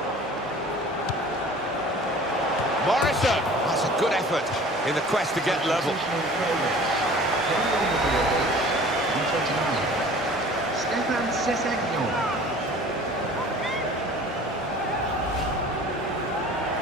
Morrison! That's a good effort in the quest to get level. Stefan Sessegnon.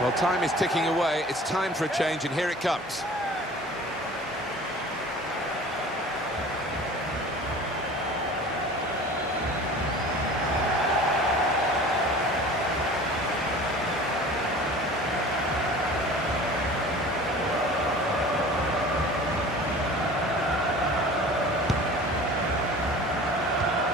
Well, time is ticking away. It's time for a change, and here it comes.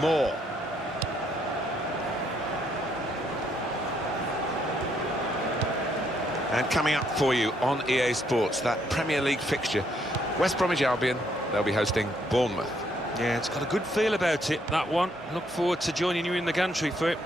Moore. And coming up for you on EA Sports, that Premier League fixture, West Bromwich Albion, they'll be hosting Bournemouth. Yeah, it's got a good feel about it, that one. Look forward to joining you in the gantry for it.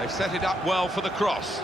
They've set it up well for the cross.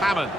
Hammond.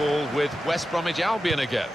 ball with West Bromwich Albion again.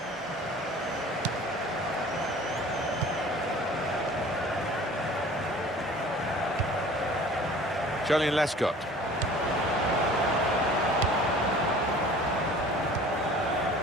Julian Lescott.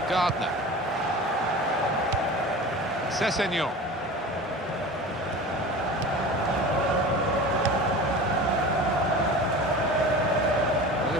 Gardner. Sessegnon.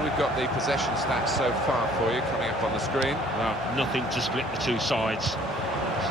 We've got the possession stats so far for you coming up on the screen. Well, nothing to split the two sides. So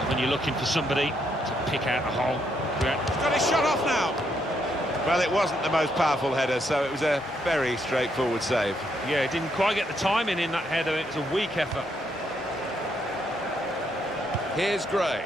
when you're looking for somebody to pick out a hole, He's got his shot off now. Well, it wasn't the most powerful header, so it was a very straightforward save. yeah, didn't quite get the timing in that header. It was a weak effort. Here's Gray.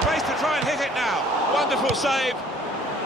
Space to try and hit it now. Wonderful save.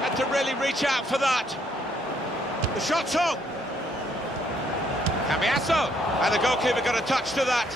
Had to really reach out for that. The shot's on. Cambiasso. And the goalkeeper got a touch to that.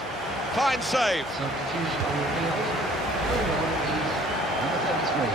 Fine save. Substitution on the field. Going on is number 33.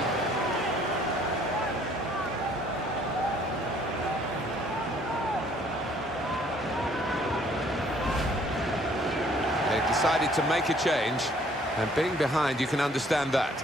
They've decided to make a change, and being behind, you can understand that.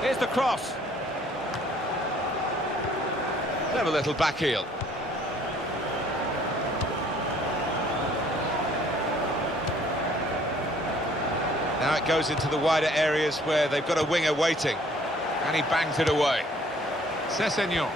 Here's the cross. Clever little back heel. Now it goes into the wider areas where they've got a winger waiting. And he bangs it away. Sessegnon.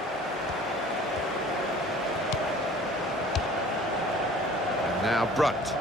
And now Brunt.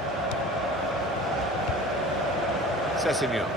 Sessegnon.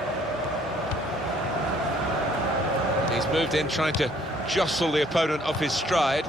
He's moved in trying to jostle the opponent off his stride.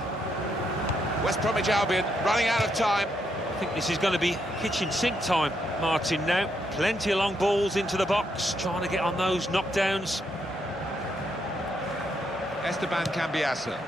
West Bromwich Albion running out of time. I think this is going to be kitchen sink time, Martin, now. Plenty of long balls into the box, trying to get on those knockdowns. Esteban Cambiasso.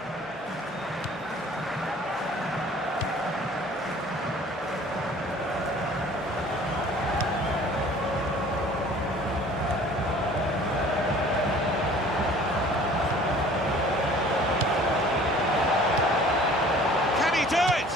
Can he do it?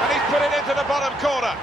And he's put it into the bottom corner.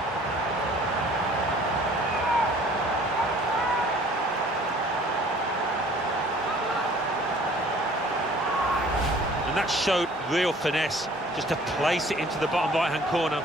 And that showed real finesse, just to place it into the bottom right-hand corner.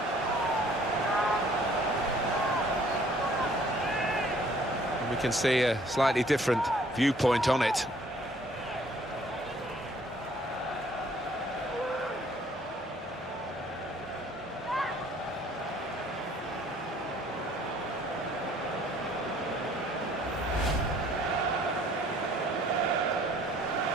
And we can see a slightly different viewpoint on it.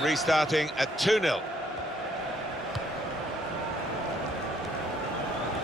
Restarting at 2-0.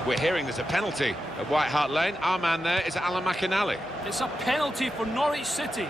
We're hearing there's a penalty at White Hart Lane. Our man there is Alan McInally. It's a penalty for Norwich City.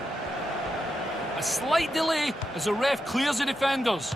A slight delay as the ref clears the defenders.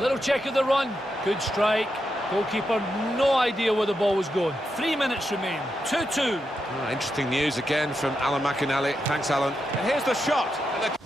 Little check of the run. Good strike. Goalkeeper, no idea where the ball was going. 3 minutes remain. 2-2. Oh, interesting news again from Alan McInally. Thanks, Alan. And here's the shot. And the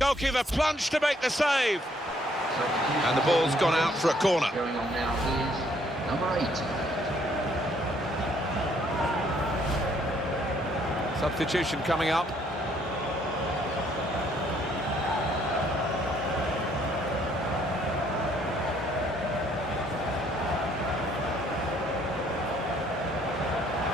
goalkeeper plunged to make the save. And the ball's gone out for a corner. Going on now is number 8. Substitution coming up.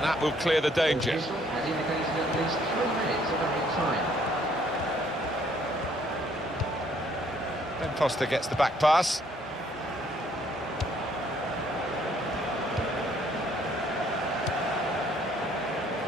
And that will clear the danger. Has indicated at least 3 minutes of added time. Ben Foster gets the back pass.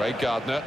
Ray Gardner.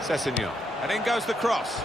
Sessegnon. And in goes the cross.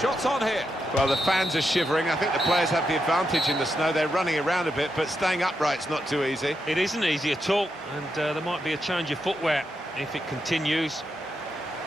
Shots on here. Well, the fans are shivering. I think the players have the advantage in the snow. They're running around a bit, but staying upright's not too easy. It isn't easy at all, and there might be a change of footwear if it continues.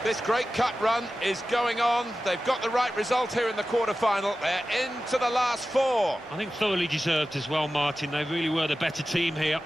This great cut run is going on. They've got the right result here in the quarter-final. They're into the last 4. I think thoroughly deserved as well, Martin. They really were the better team here.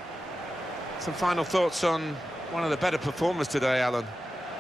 Some final thoughts on one of the better performers today, Alan.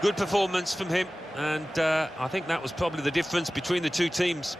Good performance from him, and I think that was probably the difference between the two teams.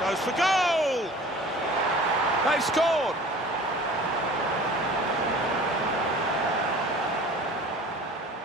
Goes for goal! They've scored!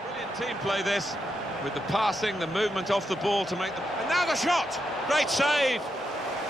Brilliant team play this, with the passing, the movement off the ball to make them... And now the shot! Great save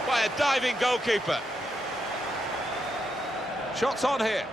by a diving goalkeeper. Shots on here.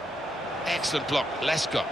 Excellent block, Lescott.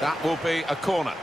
That will be a corner.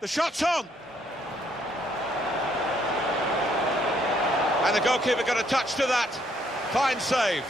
The shot's on! And the goalkeeper got a touch to that. Fine save.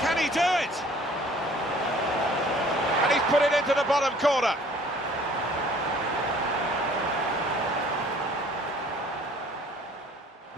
Can he do it? And he's put it into the bottom corner.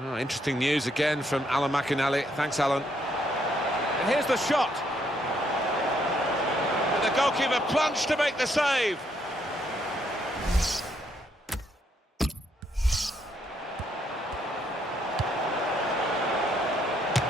Oh, interesting news again from Alan McInally. Thanks, Alan. And here's the shot. And the goalkeeper plunged to make the save.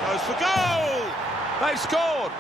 Goes for goal! They've scored!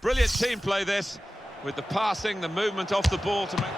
Brilliant team play this, with the passing, the movement off the ball to make...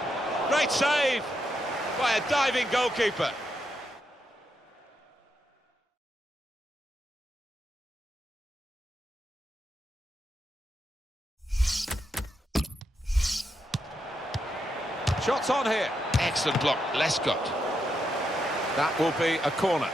Great save by a diving goalkeeper. Shots on here. Excellent block, Lescott. That will be a corner.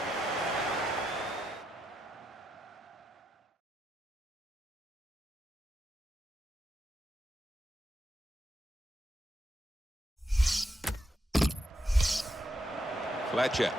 Fletcher.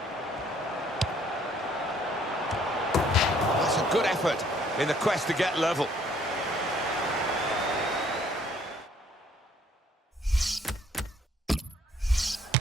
That's a good effort in the quest to get level.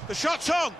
The shot's on.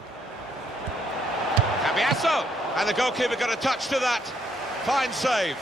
Cambiasso. And the goalkeeper got a touch to that. Fine save.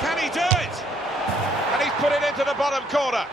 Can he do it? And he's put it into the bottom corner.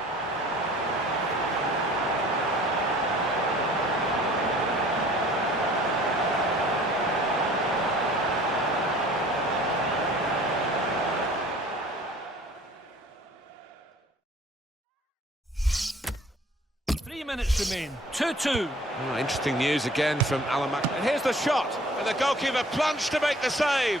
Minutes remain. 2-2. Oh, interesting news again from Alan Mac. And here's the shot, and the goalkeeper plunged to make the save.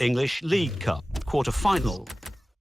English League Cup quarter-final.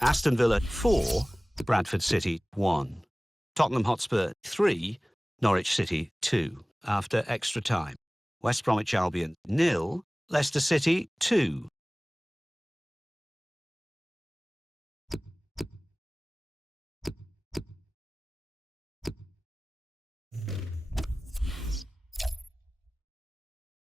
Aston Villa 4, Bradford City 1. Tottenham Hotspur 3, Norwich City 2 after extra time. West Bromwich Albion 0, Leicester City 2.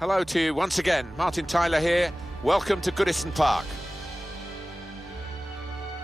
Hello to you once again. Martin Tyler here. Welcome to Goodison Park.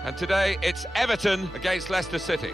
And today it's Everton against Leicester City.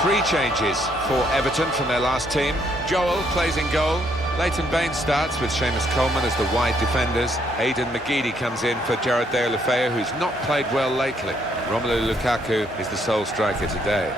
Three changes for Everton from their last team. Joel plays in goal. Leighton Baines starts with Seamus Coleman as the wide defenders. Aidan McGeady comes in for Jared Deulofeu, who's not played well lately. Romelu Lukaku is the sole striker today.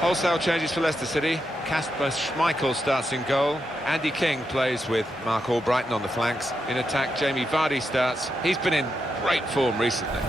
Wholesale changes for Leicester City. Kasper Schmeichel starts in goal. Andy King plays with Mark Albrighton on the flanks. In attack, Jamie Vardy starts. He's been in great form recently.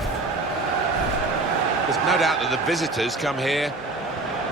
There's no doubt that the visitors come here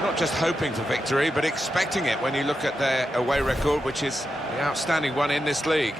not just hoping for victory, but expecting it when you look at their away record, which is the outstanding one in this league.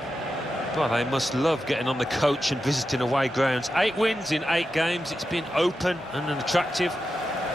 Well, they must love getting on the coach and visiting away grounds. 8 wins in 8 games. It's been open and attractive.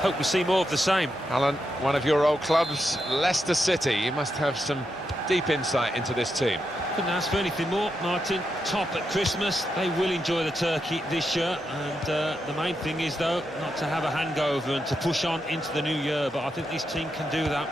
Hope we see more of the same. Alan, one of your old clubs, Leicester City. You must have some deep insight into this team. Couldn't ask for anything more, Martin. Top at Christmas. They will enjoy the turkey this year, and the main thing is, though, not to have a hangover and to push on into the new year, but I think this team can do that.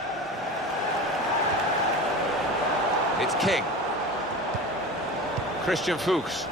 It's King. Christian Fuchs.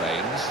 Baines.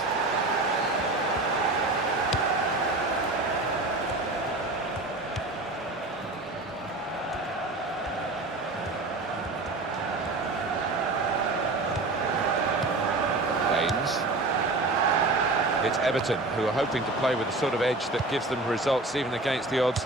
It's Everton, who are hoping to play with the sort of edge that gives them results even against the odds.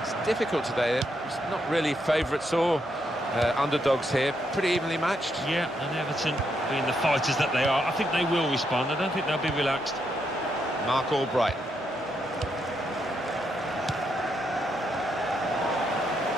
It's difficult today. It's not really favourites or underdogs here. Pretty evenly matched. Yeah, and Everton, being the fighters that they are, I think they will respond. I don't think they'll be relaxed. Mark Albrighton.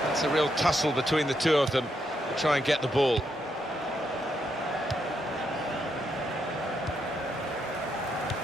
That's a real tussle between the two of them to try and get the ball.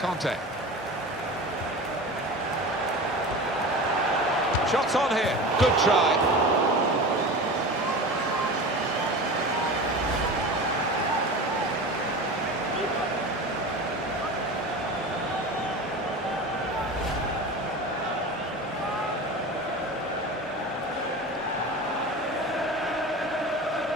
Conte. Shots on here. Good try.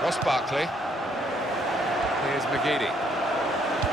Ross Barkley. Here's McGeady.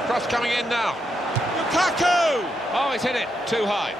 Cross coming in now. Lukaku! Oh, he's hit it too high.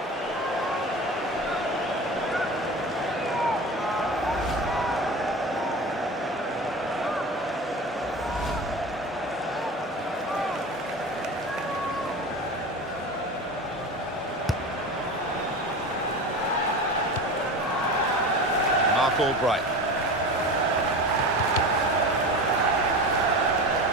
Mark Albrighton.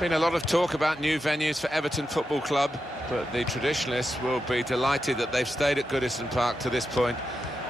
Been a lot of talk about new venues for Everton Football Club, but the traditionalists will be delighted that they've stayed at Goodison Park to this point.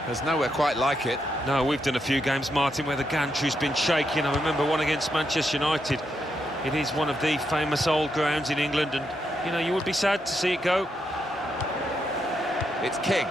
There's nowhere quite like it. No, we've done a few games, Martin, where the gantry's been shaking. I remember one against Manchester United. It is one of the famous old grounds in England, and, you know, you would be sad to see it go. It's King.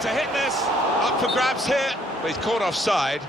To hit this, up for grabs here, but he's caught offside.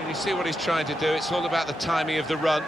And you see what he's trying to do. It's all about the timing of the run.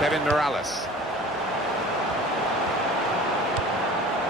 Kevin Morales.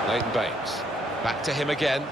Leighton Baines. Back to him again.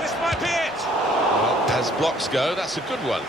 This might be it! Well, as blocks go, that's a good one.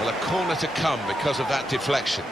Well, a corner to come because of that deflection.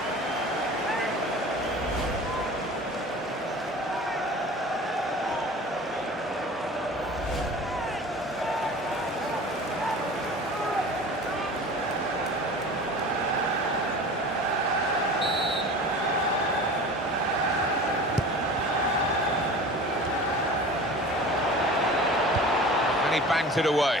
And he bangs it away.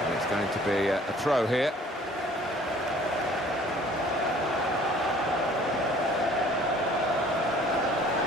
And it's going to be a throw here.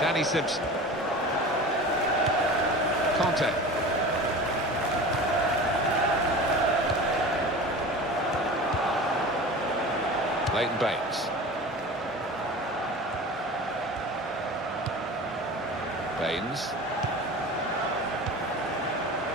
Danny Simpson. Conte. Leighton Baines. Baines.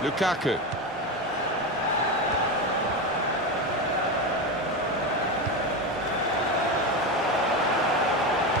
Lukaku.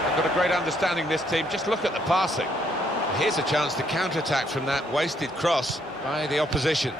They've got a great understanding, this team. Just look at the passing. Here's a chance to counter-attack from that wasted cross by the opposition.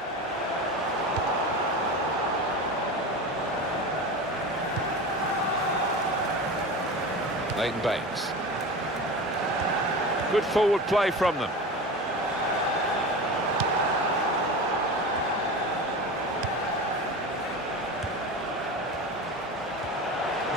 Leighton Baines. Good forward play from them.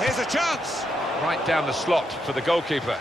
Here's a chance! Right down the slot for the goalkeeper.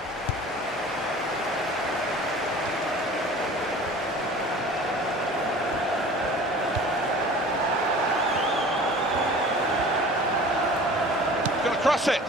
Gonna cross it.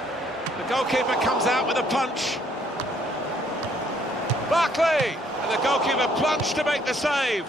The goalkeeper comes out with a punch. Barkley! And the goalkeeper plunged to make the save.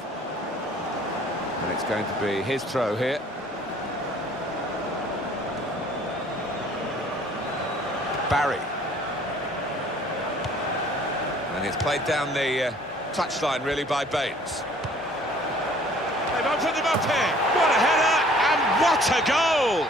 And it's going to be his throw here. Barry. And it's played down the touchline, really, by Baines. They've opened them up here. What a header, and what a goal!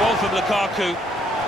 Ball from Lukaku,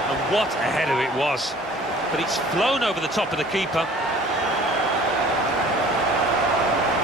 and what a header it was. But it's flown over the top of the keeper.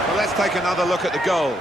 Well, let's take another look at the goal.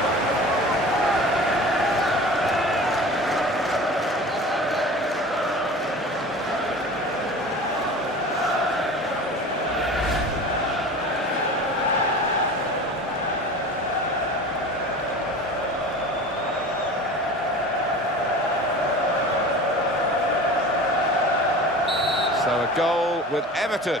So a goal with Everton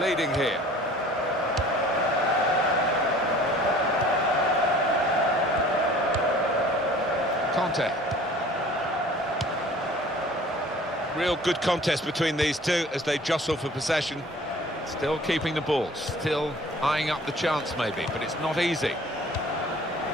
leading here. Conte. Real good contest between these two as they jostle for possession. Still keeping the ball, still eyeing up the chance maybe, but it's not easy.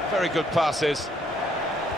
Very good passes.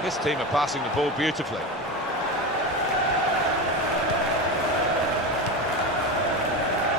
This team are passing the ball beautifully.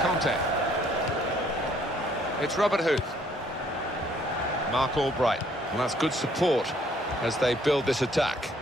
Conte. It's Robert Huth. Mark Albright. Well, that's good support as they build this attack.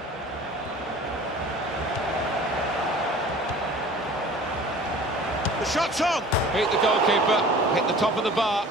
The shot's on! Beat the goalkeeper, hit the top of the bar.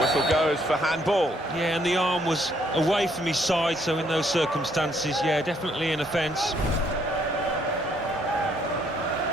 Whistle goes for handball. Yeah, and the arm was away from his side, so in those circumstances, yeah, definitely an offence.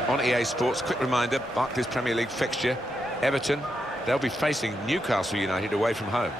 On EA Sports, quick reminder, Barclays Premier League fixture, Everton, they'll be facing Newcastle United away from home.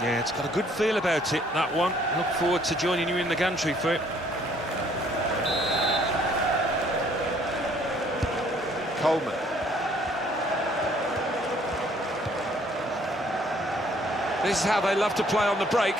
Yeah, it's got a good feel about it, that one. Look forward to joining you in the gantry for it. Coleman. This is how they love to play on the break.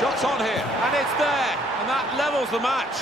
Shots on here, and it's there, and that levels the match.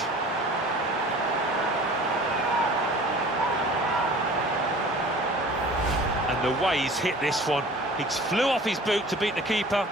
And the way he's hit this one, he flew off his boot to beat the keeper.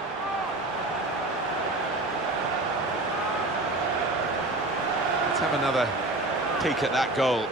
Let's have another peek at that goal.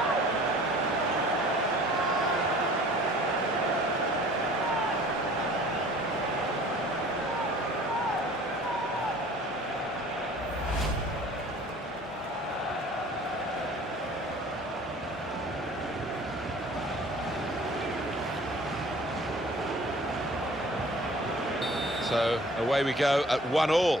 So away we go at 1-1.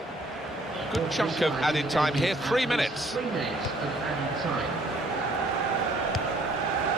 Good chunk of added time here, 3 minutes. 3 minutes of added time.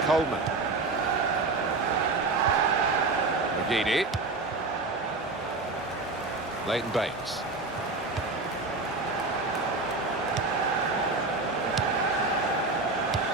Coleman. McGeady. Leighton Baines.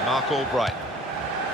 Mark Albright.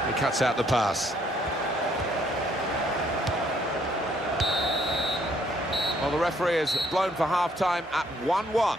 He cuts out the pass. Well, the referee has blown for half-time at 1-1.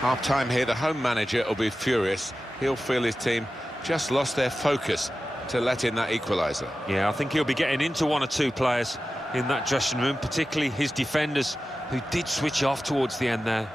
Half-time here, the home manager will be furious. He'll feel his team just lost their focus to let in that equaliser. Yeah, I think he'll be getting into one or two players in that dressing room, particularly his defenders, who did switch off towards the end there.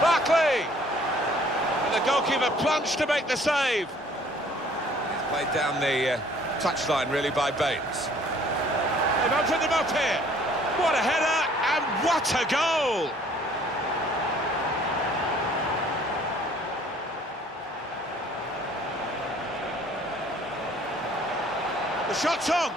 Barkley! And the goalkeeper plunged to make the save. It's played down the touchline, really, by Baines. They've opened them up here. What a header, and what a goal! The shot's on.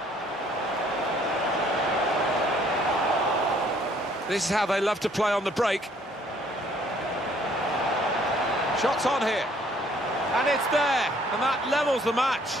This is how they love to play on the break. Shots on here, and it's there, and that levels the match.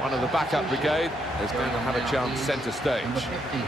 One of the backup brigade is going to have a chance centre stage. Number 15.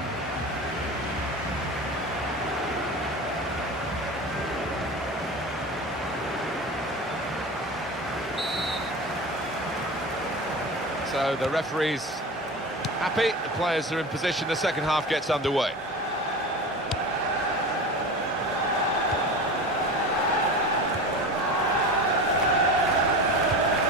So the referee's happy, the players are in position, the second half gets underway.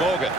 Morgan.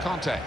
Conte.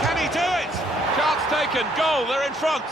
Can he do it? Chance taken, goal, they're in front.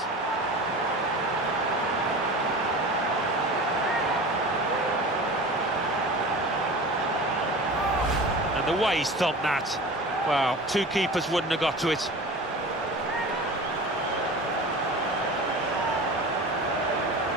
And the way he stopped that, well, two keepers wouldn't have got to it.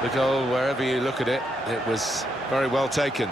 The goal, wherever you look at it, it was very well taken.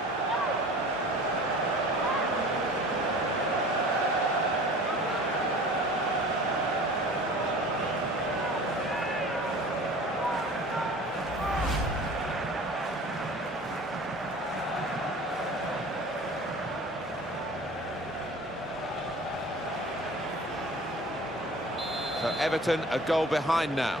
So Everton a goal behind now.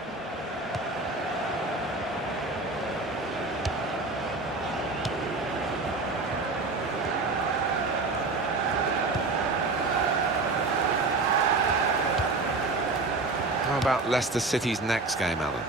How about Leicester City's next game, Alan?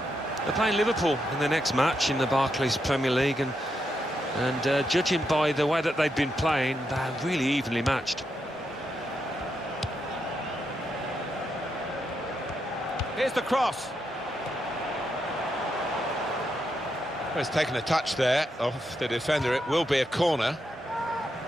They're playing Liverpool in their next match in the Barclays Premier League, and judging by the way that they've been playing, they're really evenly matched. Here's the cross. Well, it's taken a touch there off the defender. It will be a corner.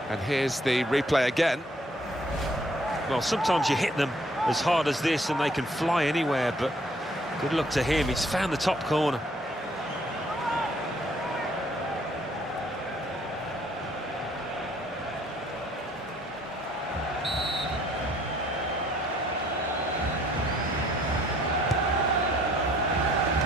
And here's the replay again. Well, sometimes you hit them as hard as this and they can fly anywhere, but good luck to him. He's found the top corner.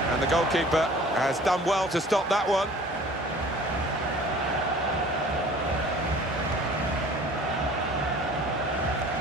And the goalkeeper has done well to stop that one.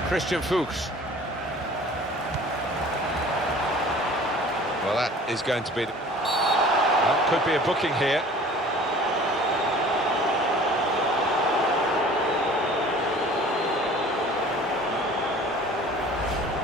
Christian Fuchs. Well, that is going to be... Well, could be a booking here.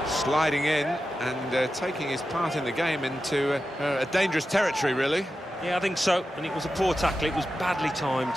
Sliding in and taking his part in the game into a dangerous territory, really. Yeah, I think so, and it was a poor tackle. It was badly timed.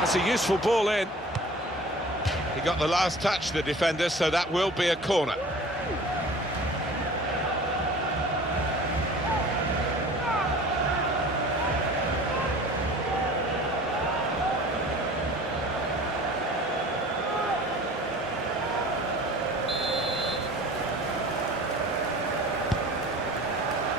That's a useful ball in. He got the last touch, the defender, so that will be a corner.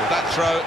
With that throw...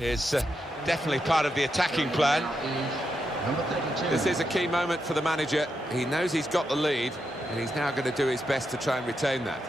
is definitely part of the attacking plan. This is a key moment for the manager. He knows he's got the lead, and he's now going to do his best to try and retain that.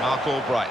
Mark Albright.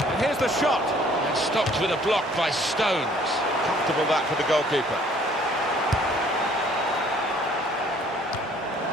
And here's the shot. And stopped with a block by Stones. Comfortable that for the goalkeeper.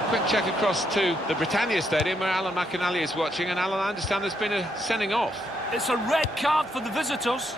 Quick check across to the Britannia Stadium where Alan McInally is watching, and Alan, I understand there's been a sending off. It's a red card for the visitors.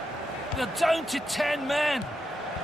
They're down to 10 men.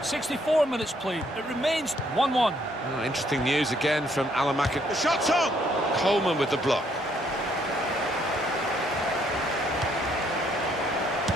64 minutes played. It remains 1-1. Oh, interesting news again from Alan McInally. The shot's on! Coleman with the block.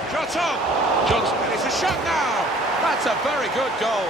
Shot on! Johnson, and it's a shot now! That's a very good goal.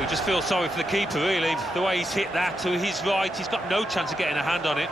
We just feel sorry for the keeper, really. The way he's hit that to his right, he's got no chance of getting a hand on it.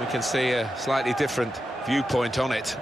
We can see a slightly different viewpoint on it.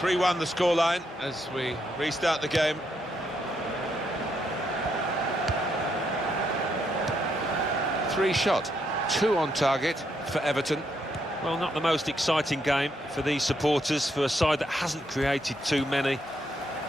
3-1 the scoreline as we restart the game. Three shot, 2 on target for Everton. Well, not the most exciting game for these supporters, for a side that hasn't created too many.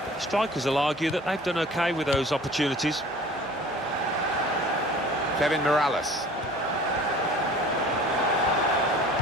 But the strikers will argue that they've done OK with those opportunities. Kevin Morales.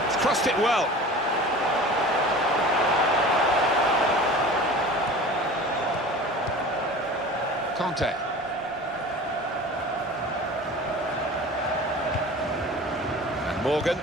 He's crossed it well. Conte. And Morgan.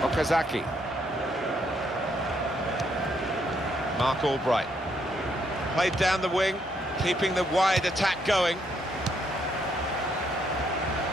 Okazaki. Mark Albright. Played down the wing, keeping the wide attack going.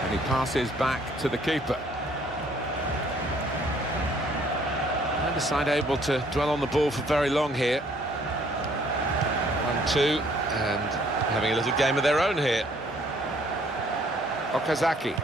And he passes back to the keeper. Neither side able to dwell on the ball for very long here. 1-2, and having a little game of their own here. Okazaki.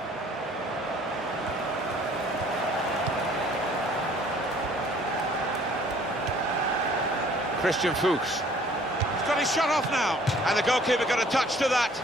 Christian Fuchs. He's got his shot off now, and the goalkeeper got a touch to that.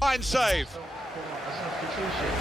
Fine save. A substitution.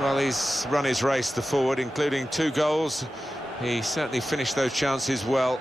Well, he's run his race, the forward, including 2 goals. He certainly finished those chances well,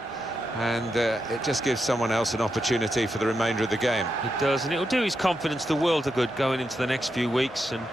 and it just gives someone else an opportunity for the remainder of the game. It does, and it'll do his confidence the world of good going into the next few weeks. And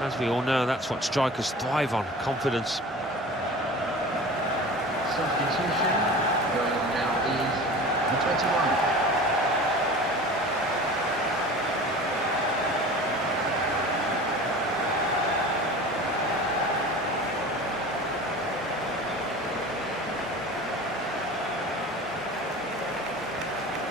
as we all know, that's what strikers thrive on, confidence. Substitution. Going on now is the 21.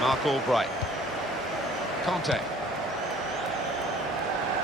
Mark Albright. Conte.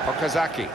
Okazaki.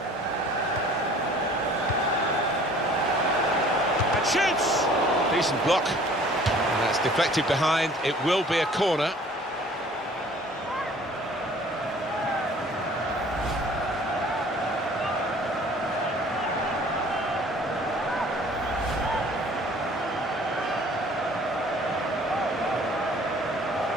And shoots! Decent block. And that's deflected behind. It will be a corner.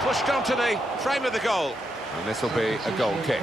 Pushed onto the frame of the goal. And this will be a goal kick.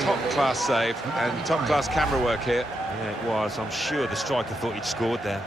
Top-class save and top-class camera work here. Yeah, it was. I'm sure the striker thought he'd scored there.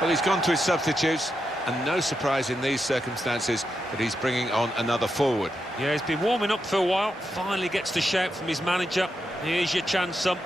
Well, he's gone to his substitutes, and no surprise in these circumstances that he's bringing on another forward. Yeah, he's been warming up for a while. Finally gets the shout from his manager. Here's your chance, son.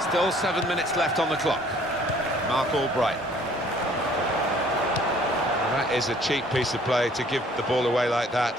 Still 7 minutes left on the clock. Mark Albright. That is a cheap piece of play to give the ball away like that.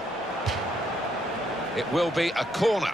It will be a corner.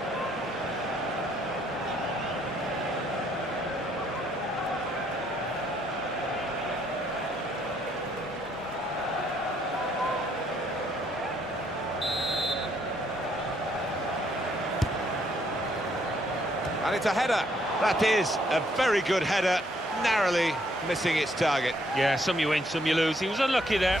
And it's a header. That is a very good header, narrowly missing its target. Yeah, some you win, some you lose. He was unlucky there.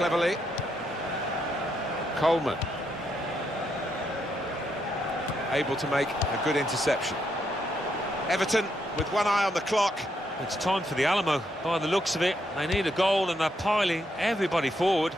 cleverly. Coleman. Able to make a good interception. Everton with one eye on the clock. It's time for the Alamo, by the looks of it. They need a goal and they're piling everybody forward.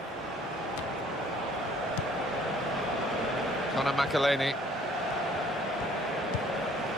Conor McAleny.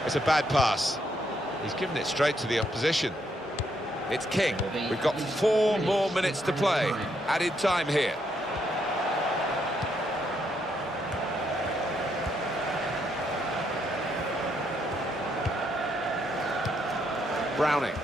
It's a bad pass. He's given it straight to the opposition. It's King. We've got 4 more minutes to play. Added time here. Browning.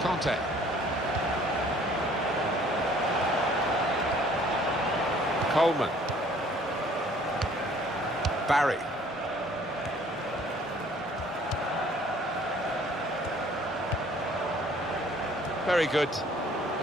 Conte. Coleman. Barry. Very good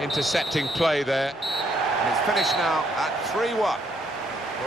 intercepting play there. And it's finished now at 3-1. Well,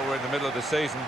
we're in the middle of the season,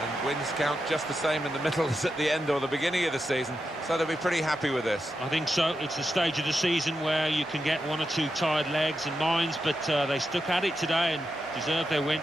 and wins count just the same in the middle as at the end or the beginning of the season, so they'll be pretty happy with this. I think so. It's the stage of the season where you can get 1 or 2 tired legs and minds, but they stuck at it today and deserved their win.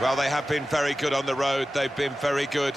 Well, they have been very good on the road. They've been very good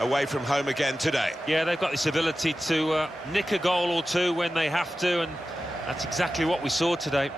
away from home again today. Yeah, they've got this ability to nick a goal or 2 when they have to, and that's exactly what we saw today.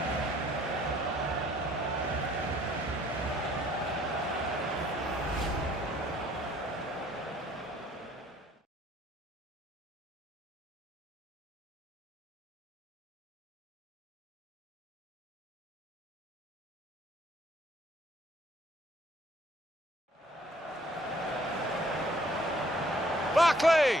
Barkley!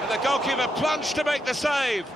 And the goalkeeper plunged to make the save.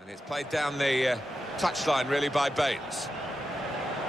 And it's played down the touchline, really, by Baines.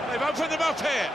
They've opened them up here.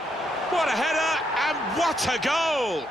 What a header, and what a goal!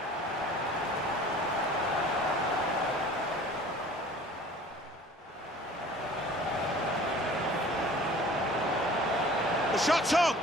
The shot's on.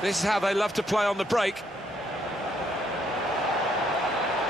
This is how they love to play on the break.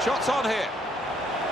Shots on here.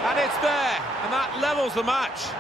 And it's there. And that levels the match.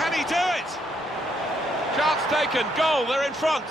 Can he do it? Chance taken. Goal. They're in front.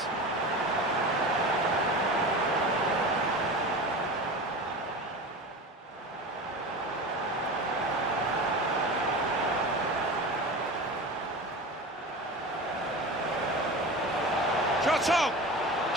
Shot on.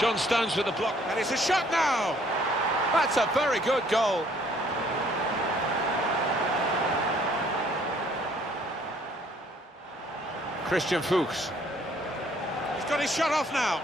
John Stones with the block, and it's a shot now. That's a very good goal. Christian Fuchs. He's got his shot off now.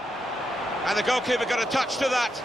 And the goalkeeper got a touch to that.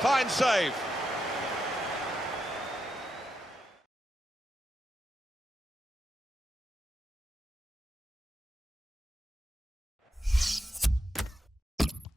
Fine save.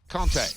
Conte.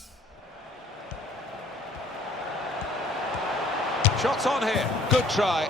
Shots on here. Good try.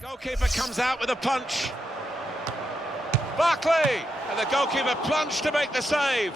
Goalkeeper comes out with a punch. Barkley! And the goalkeeper plunged to make the save.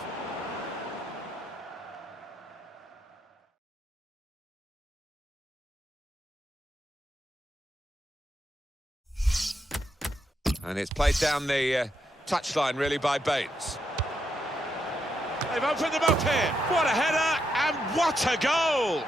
And it's played down the touchline, really, by Baines. They've opened them up here. What a header, and what a goal!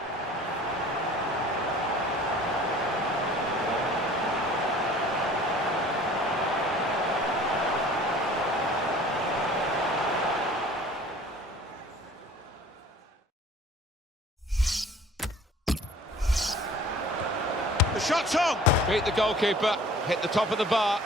The shot's on. Beat the goalkeeper, hit the top of the bar.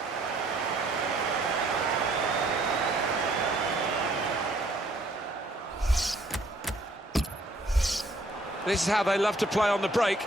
This is how they love to play on the break.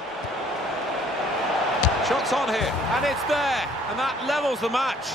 Shots on here, and it's there, and that levels the match.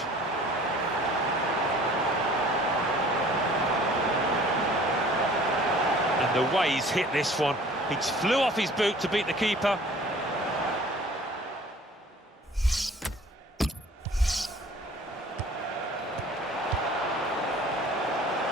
And the way he's hit this one, he flew off his boot to beat the keeper.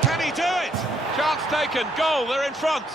Can he do it? Chance taken, goal, they're in front.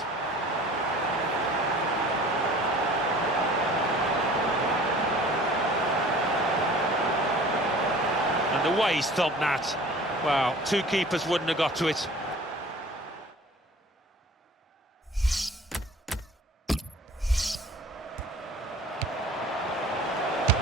And the way he stopped that, wow, two keepers wouldn't have got to it.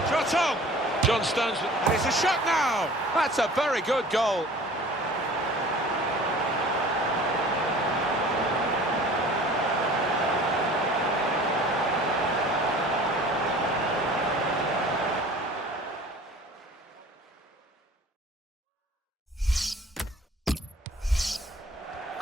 Shot on! John Stones, and it's a shot now! That's a very good goal.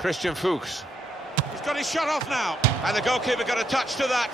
Christian Fuchs. He's got his shot off now. And the goalkeeper got a touch to that.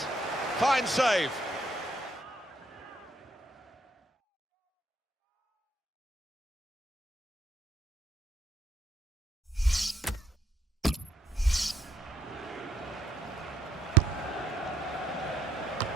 Fine save.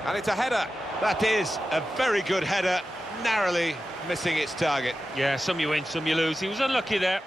And it's a header. That is a very good header, narrowly missing its target. Yeah, some you win, some you lose. He was unlucky there.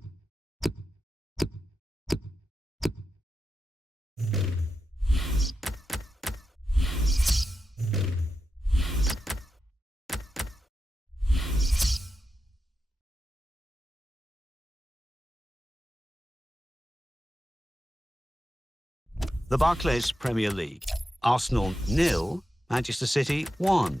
The Barclays Premier League. Arsenal 0, Manchester City 1.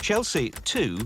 Chelsea 2,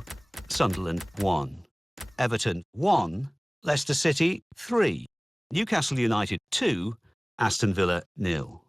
Sunderland 1. Everton 1, Leicester City 3. Newcastle United 2, Aston Villa 0.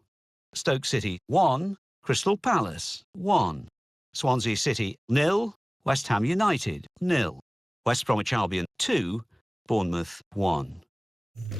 Stoke City 1, Crystal Palace 1. Swansea City 0, West Ham United 0. West Bromwich Albion 2, Bournemouth 1.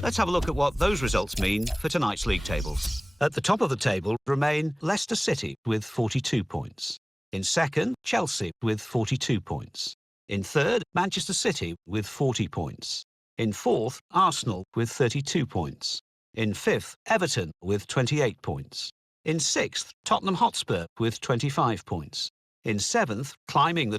Let's have a look at what those results mean for tonight's league tables. At the top of the table remain Leicester City with 42 points. In second, Chelsea with 42 points. In third, Manchester City with 40 points. In fourth, Arsenal with 32 points. In fifth, Everton with 28 points. In sixth, Tottenham Hotspur with 25 points. In seventh, climbing the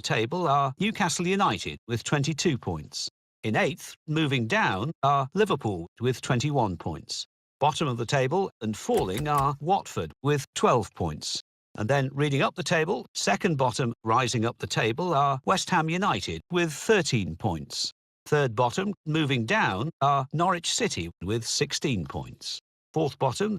table, are Newcastle United with 22 points. In eighth, moving down, are Liverpool with 21 points. Bottom of the table and falling are Watford with 12 points. And then reading up the table, second bottom rising up the table are West Ham United with 13 points. Third bottom moving down are Norwich City with 16 points. Fourth bottom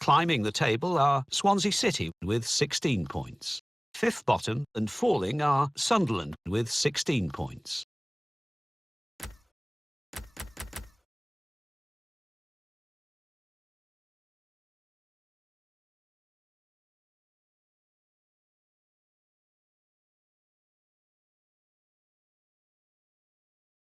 climbing the table are Swansea City with 16 points. Fifth bottom and falling are Sunderland with 16 points.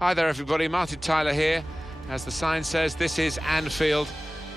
Hi there everybody, Martin Tyler here. As the sign says, this is Anfield,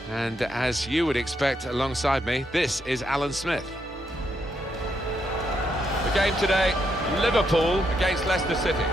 and as you would expect alongside me, this is Alan Smith. The game today, Liverpool against Leicester City.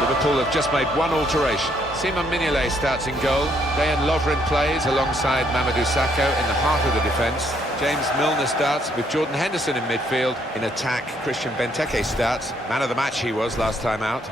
Liverpool have just made one alteration. Simon Mignolet starts in goal. Dejan Lovren plays alongside Mamadou Sakho in the heart of the defence. James Milner starts with Jordan Henderson in midfield. In attack, Christian Benteke starts. Man of the match he was last time out.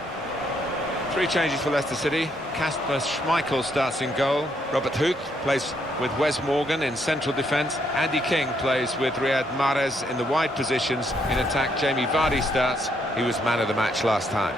Three changes for Leicester City. Kasper Schmeichel starts in goal. Robert Huth plays with Wes Morgan in central defence. Andy King plays with Riyad Mahrez in the wide positions. In attack, Jamie Vardy starts. He was man of the match last time.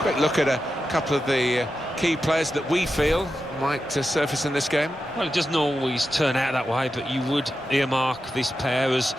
Quick look at a couple of the key players that we feel might surface in this game. Well, it doesn't always turn out that way, but you would earmark this pair as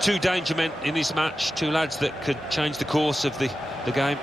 two danger men in this match, two lads that could change the course of the game.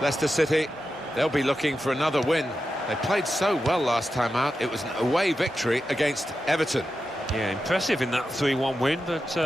Leicester City, they'll be looking for another win. They played so well last time out. It was an away victory against Everton. Yeah, impressive in that 3-1 win, but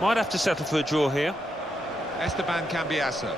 might have to settle for a draw here. Esteban Cambiasso.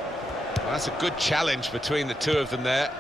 Well, that's a good challenge between the two of them there.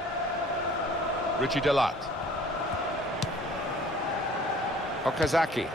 Richie Deluxe. Okazaki.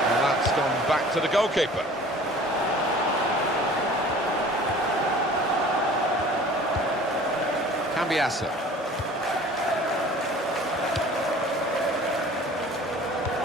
And that's gone back to the goalkeeper. Cambiasso.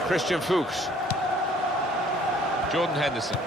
Christian Fuchs. Jordan Henderson.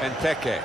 Benteke.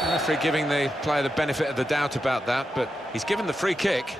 The referee giving the player the benefit of the doubt about that, but he's given the free kick.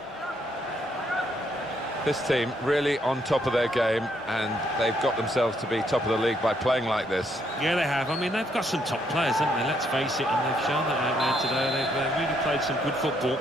This team really on top of their game, and they've got themselves to be top of the league by playing like this. Yeah, they have. I mean, they've got some top players, haven't they? Let's face it, and they've shown that out there today. They've really played some good football.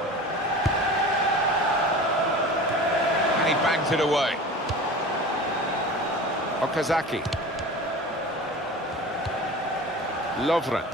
And he bangs it away. Okazaki. Lovren.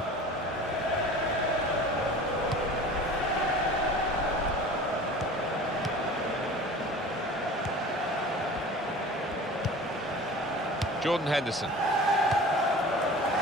Jordan Henderson.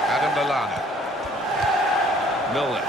Adam Lallana. Milner.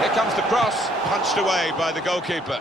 Here comes the cross, punched away by the goalkeeper.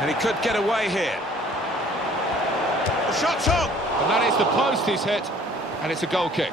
And he could get away here. The shot's on! And that is the post he's hit, and it's a goal kick.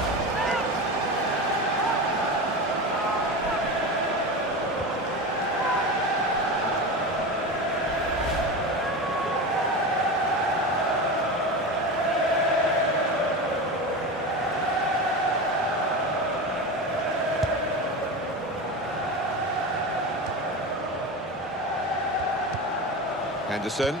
Henderson.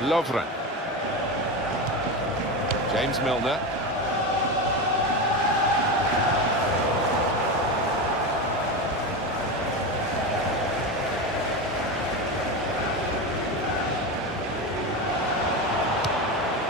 Lovren. James Milner.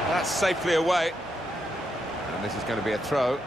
That's safely away. And this is going to be a throw.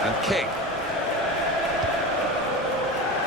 And King.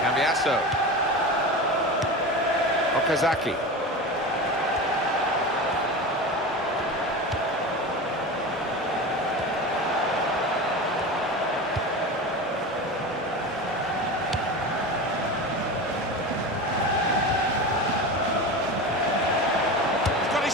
Cambiasso. Okazaki.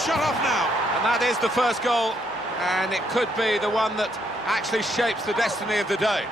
shut off now. And that is the first goal, and it could be the one that actually shapes the destiny of the day.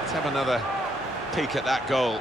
Let's have another peek at that goal.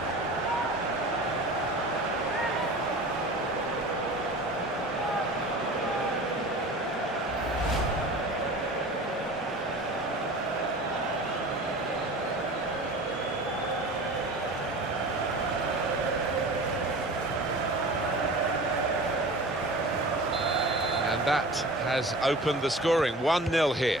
And that has opened the scoring. 1-0 here.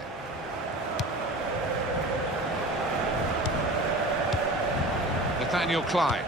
Nathaniel Klein.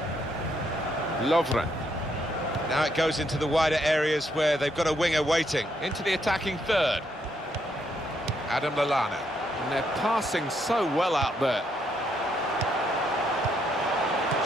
Lovren. Now it goes into the wider areas where they've got a winger waiting. Into the attacking third. Adam Lallana. And they're passing so well out there.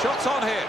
Shots on here.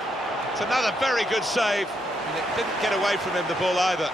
It's another very good save. And it didn't get away from him, the ball, either.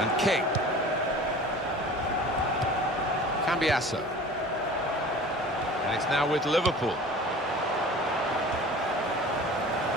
And King. Cambiasso. And it's now with Liverpool.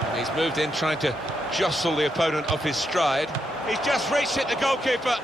And he's moved in trying to jostle the opponent off his stride. He's just reached it, the goalkeeper.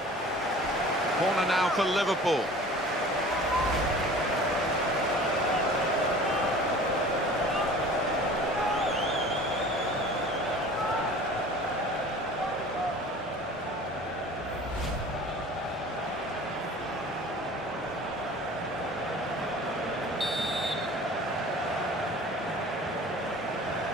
Corner now for Liverpool.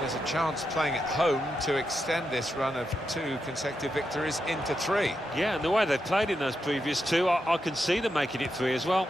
There's a chance playing at home to extend this run of 2 consecutive victories into 3. Yeah, and the way they've played in those previous 2, I can see them making it 3 as well.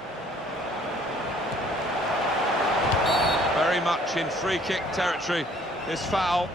Very much in free kick territory, this foul.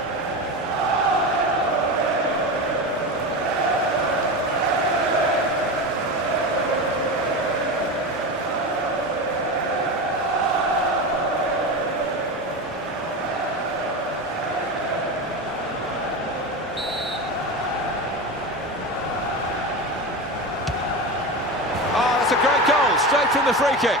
It's a great goal, straight from the free kick.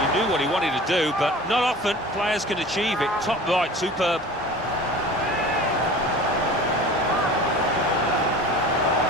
You knew what he wanted to do, but not often players can achieve it. Top right, superb.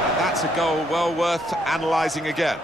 And that's a goal well worth analysing again.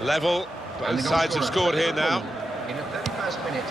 Level, both sides have scored here now. In the 31st minute,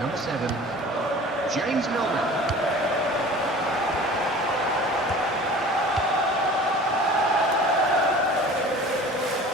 number 7, James Milner.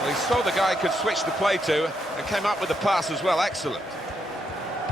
Well, he saw the guy could switch the play to and came up with the pass as well. Excellent.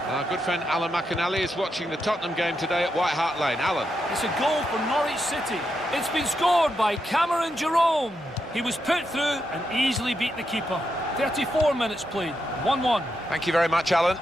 Our good friend Alan McInally is watching the Tottenham game today at White Hart Lane. Alan. It's a goal for Norwich City. It's been scored by Cameron Jerome. He was put through and easily beat the keeper. 34 minutes played, 1-1. Thank you very much, Alan.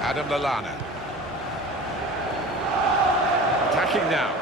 Adam Lallana. Attacking now.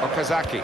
Okazaki.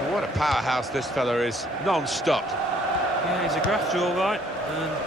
Well, what a powerhouse this fella is, non-stop. Yeah, he's a grafter, all right. And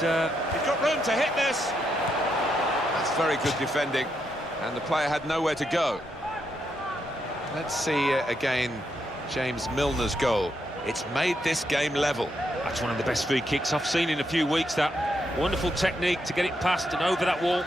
he's got room to hit this. That's very good defending. And the player had nowhere to go. Let's see again James Milner's goal. It's made this game level. That's one of the best free kicks I've seen in a few weeks, that. Wonderful technique to get it past and over that wall.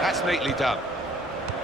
That's neatly done.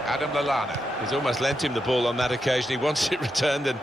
Adam Lallana. He's almost lent him the ball on that occasion. He wants it returned, and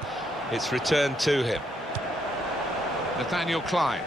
it's returned to him. Nathaniel Klein.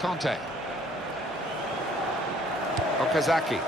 Conte. Okazaki.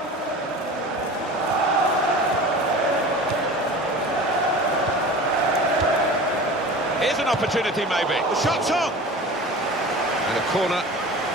Here's an opportunity, maybe. The shot's on! And a corner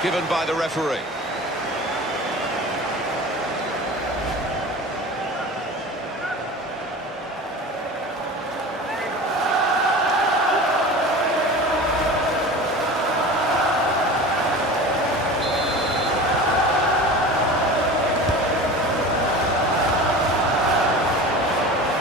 given by the referee.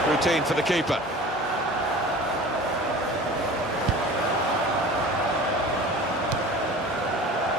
Routine for the keeper.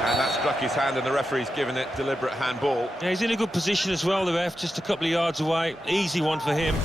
And that struck his hand, and the referee's given it deliberate handball. Yeah, he's in a good position as well, the ref, just a couple of yards away. Easy one for him.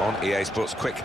On EA Sports, quick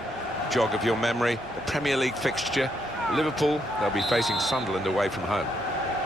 jog of your memory. The Premier League fixture. Liverpool, they'll be facing Sunderland away from home.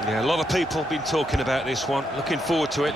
Yeah, a lot of people have been talking about this one. Looking forward to it.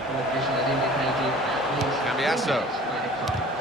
Cambiasso.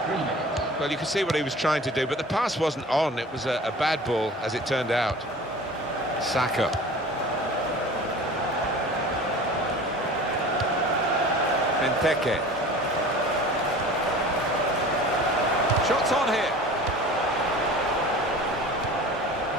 3 minutes. Well, you can see what he was trying to do, but the pass wasn't on. It was a bad ball, as it turned out. Saka. Benteke. Shots on here.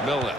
Milner.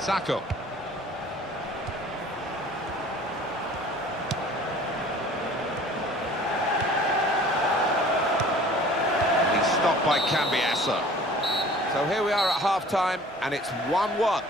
Saka. He's stopped by Cambiasso. So here we are at half-time, and it's 1-1.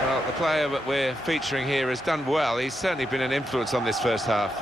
Well, the player that we're featuring here has done well. He's certainly been an influence on this first half.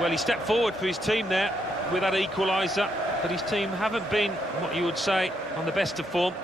Well, he stepped forward for his team there with that equaliser, but his team haven't been, what you would say, on the best of form.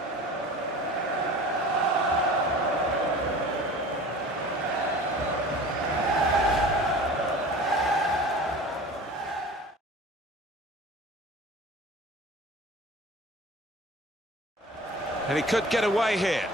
And he could get away here.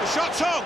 The shot's on!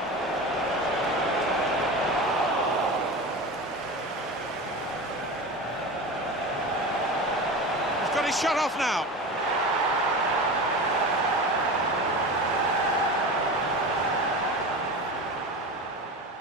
He's got his shot off now.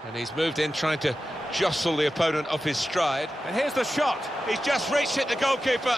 And he's moved in, trying to jostle the opponent off his stride. And here's the shot. He's just reached it, the goalkeeper.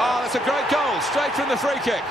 Oh, that's a great goal, straight from the free kick.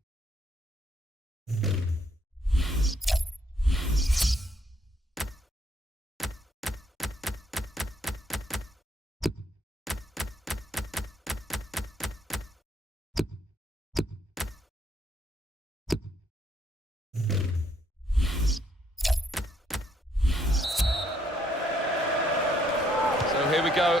go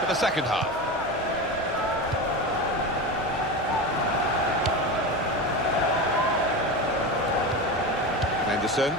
for the second half. Henderson.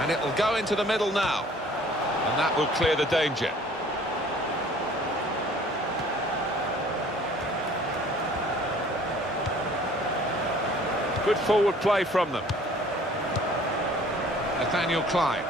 And it'll go into the middle now. And that will clear the danger. Good forward play from them. Nathaniel Klein.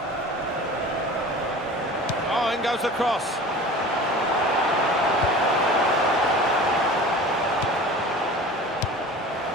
Oh, in goes the cross.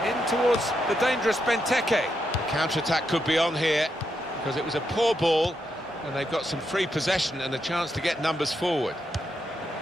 In towards the dangerous Benteke. The counter-attack could be on here, because it was a poor ball, and they've got some free possession and a chance to get numbers forward.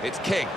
It's King.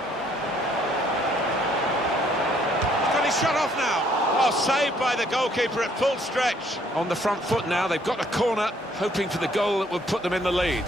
He's got his shot off now. Oh, saved by the goalkeeper at full stretch. On the front foot now, they've got a corner, hoping for the goal that would put them in the lead.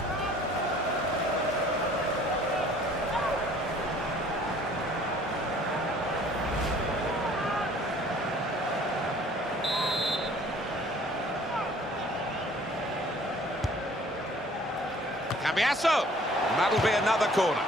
Cambiasso, and that'll be another corner.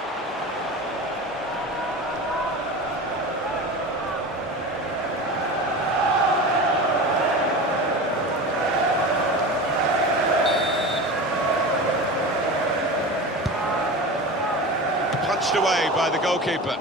Punched away by the goalkeeper.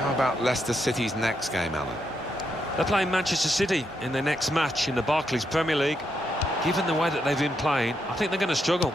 How about Leicester City's next game, Alan? They're playing Manchester City in their next match in the Barclays Premier League. Given the way that they've been playing, I think they're going to struggle.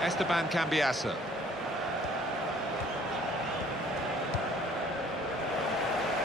Esteban Cambiasso.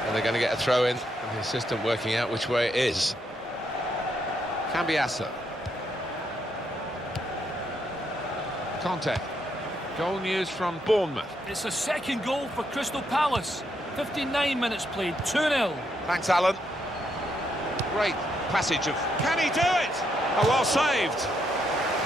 And they're going to get a throw in, and the assistant working out which way it is. Cambiasso. Conte. Goal news from Bournemouth. It's a second goal for Crystal Palace. 59 minutes played, 2-0. Thanks, Alan. Great passage of... Can he do it? Oh, well saved.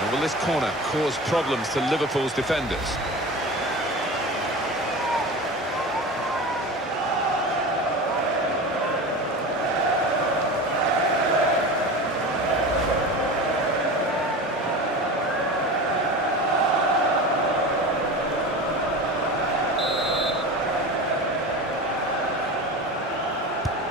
And will this corner cause problems to Liverpool's defenders?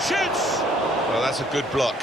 Shoots! Well, that's a good block.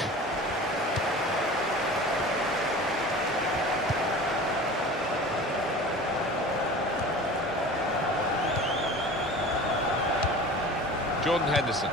Jordan Henderson.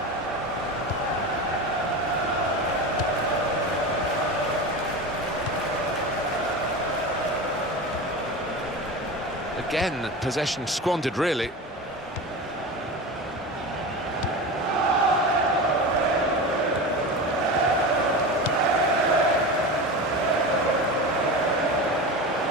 Again, possession squandered, really.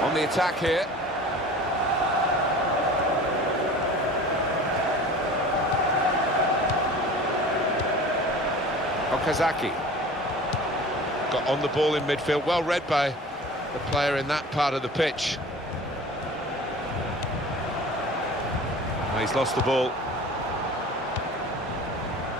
On the attack here. Okazaki. Got on the ball in midfield, well read by the player in that part of the pitch. Well, he's lost the ball.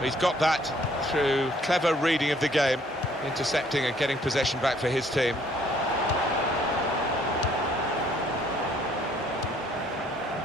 He's got that through clever reading of the game, intercepting and getting possession back for his team.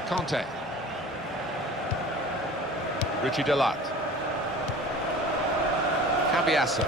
Conte. Richie Deluxe. Cambiasso.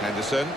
Henderson.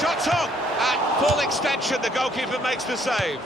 Shot's on! At full extension, the goalkeeper makes the save.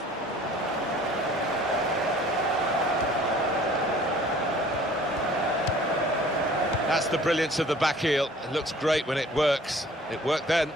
That's the brilliance of the back heel. It looks great when it works. It worked then.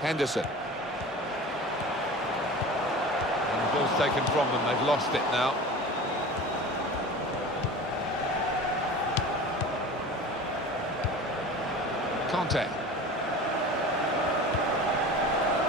Henderson. And the ball's taken from them. They've lost it now. Conte.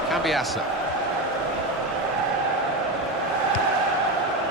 Cambiasa.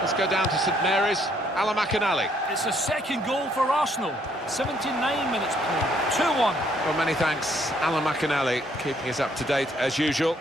Let's go down to St Mary's. Alan McInally. It's a second goal for Arsenal. 79 minutes played. 2-1. Well, many thanks, Alan McInally, keeping us up to date as usual.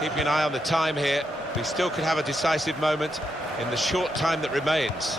Keeping an eye on the time here. We still could have a decisive moment in the short time that remains.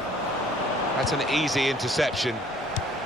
That's an easy interception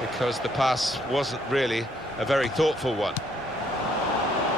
because the pass wasn't really a very thoughtful one.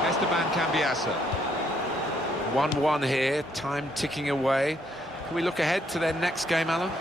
Esteban Cambiasa. 1-1 here, time ticking away. Can we look ahead to their next game, Alan?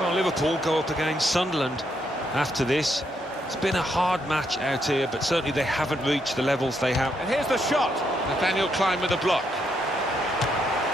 Well, Liverpool go up against Sunderland after this. It's been a hard match out here, but certainly they haven't reached the levels they have. And here's the shot. Nathaniel Klein with a block.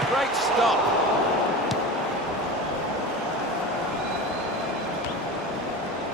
Great stop.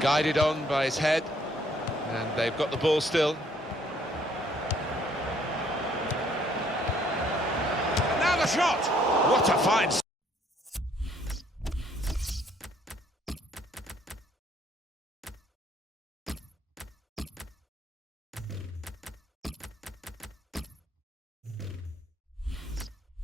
Guided on by his head, and they've got the ball still. And now the shot. What a fine.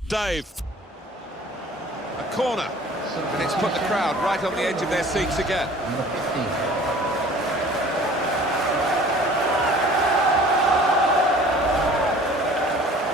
Dave. A corner. And it's put the crowd right on the edge of their seats again. Number 15.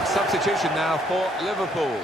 Substitution now for Liverpool.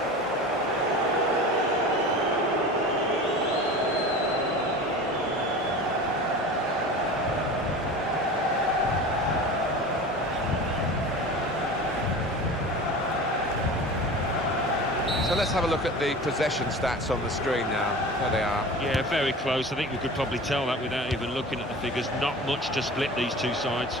So let's have a look at the possession stats on the screen now. There they are. Yeah, very close. I think we could probably tell that without even looking at the figures. Not much to split these two sides.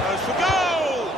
Goes for goal!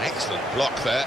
Excellent block there.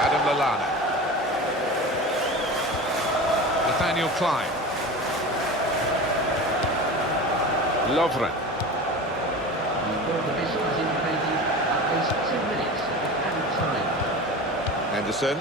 Adam Lallana. Nathaniel Klein. Lovren. The official has indicated at least 2 minutes of added time. Henderson.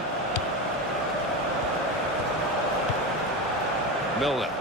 Milner.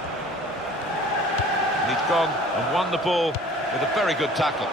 And he's gone and won the ball with a very good tackle.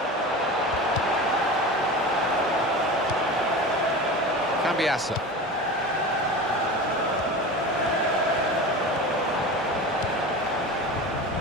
Cambiasa.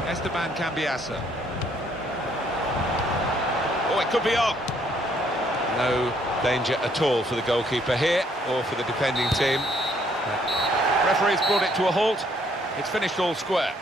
Esteban Cambiasa. Oh, it could be on. No danger at all for the goalkeeper here, or for the defending team. Referee's brought it to a halt. It's finished all square.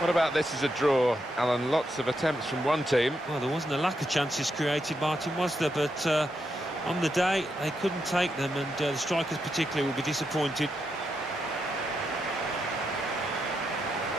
What about this as a draw, Alan? Lots of attempts from one team. Well, there wasn't a lack of chances created, Martin, was there? But on the day, they couldn't take them, and the strikers particularly will be disappointed.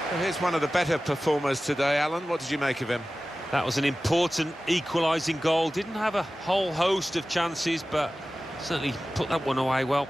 Well, here's one of the better performers today, Alan. What did you make of him? That was an important equalising goal. Didn't have a whole host of chances, but certainly put that one away well.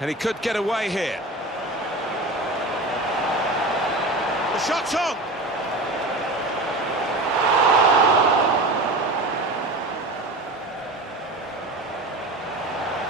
And he could get away here. The shot's on!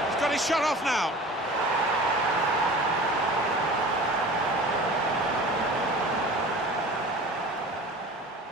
He's got his shot off now.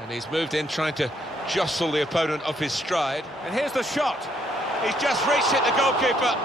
And he's moved in, trying to jostle the opponent off his stride. And here's the shot. He's just reached it, the goalkeeper.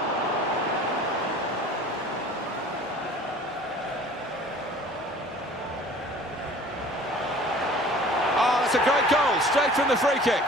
It's a great goal, straight from the free kick.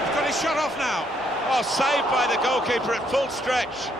He's got his shot off now. Oh, saved by the goalkeeper at full stretch.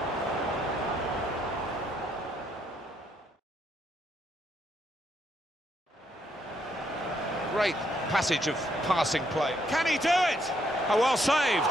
Great passage of passing play. Can he do it? Oh, well saved.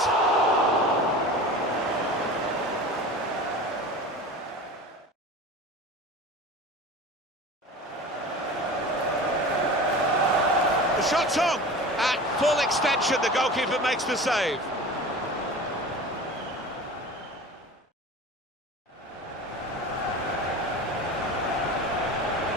The shot's on. At full extension, the goalkeeper makes the save.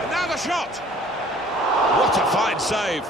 And now the shot. What a fine save.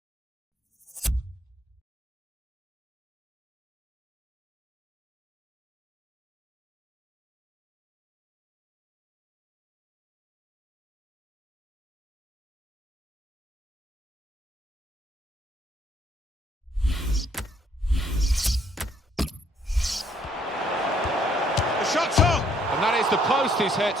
Shot's on! And that is the post he's hit,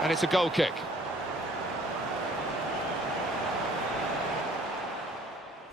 and it's a goal kick.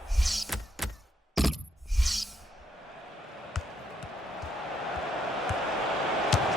He's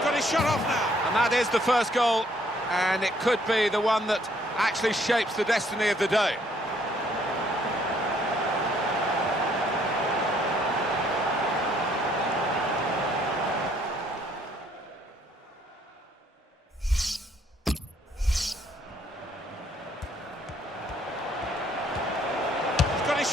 got his shot off now. And that is the first goal, and it could be the one that actually shapes the destiny of the day.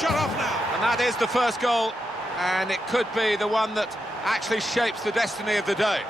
Shot off now. And that is the first goal, and it could be the one that actually shapes the destiny of the day.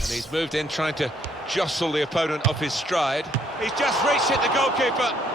And he's moved in trying to jostle the opponent off his stride. He's just reached it, the goalkeeper.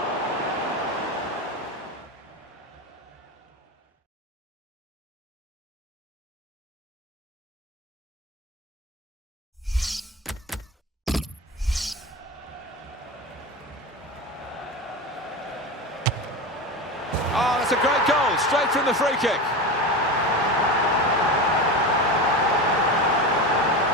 Oh, that's a great goal, straight from the free kick.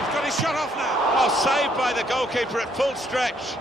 He's got his shot off now. Oh, saved by the goalkeeper at full stretch.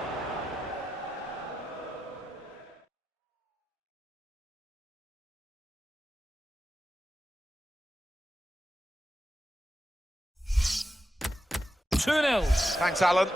Thanks, Alan.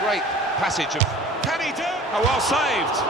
Great passage of... Can he do it? Oh, well saved.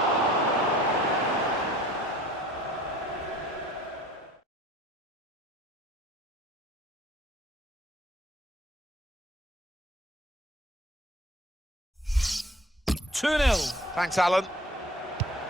Thanks, Alan.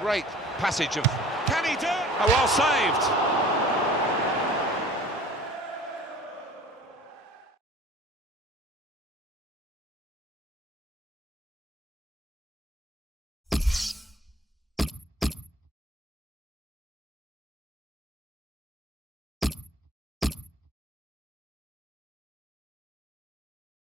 Great passage of... Can he do it? Oh, well saved.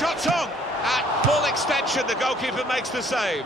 Shot's on! At full extension, the goalkeeper makes the save.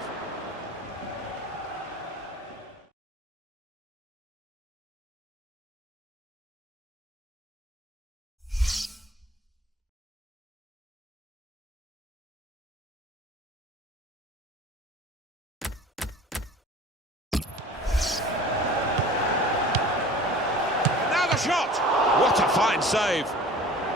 Now the shot! What a fine save!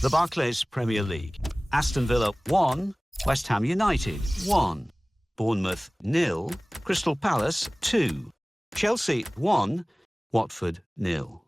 The Barclays Premier League. Aston Villa 1, West Ham United 1, Bournemouth 0, Crystal Palace 2, Chelsea 1, Watford 0.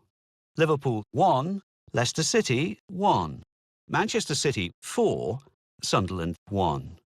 Liverpool 1, Leicester City 1, Manchester City 4, Sunderland 1,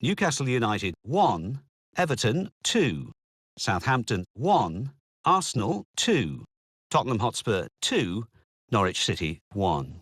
Newcastle United 1, Everton 2, Southampton 1, Arsenal 2, Tottenham Hotspur 2, Norwich City 1,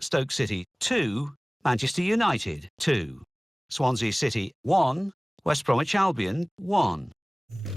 Stoke City 2, Manchester United 2, Swansea City 1, West Bromwich Albion 1.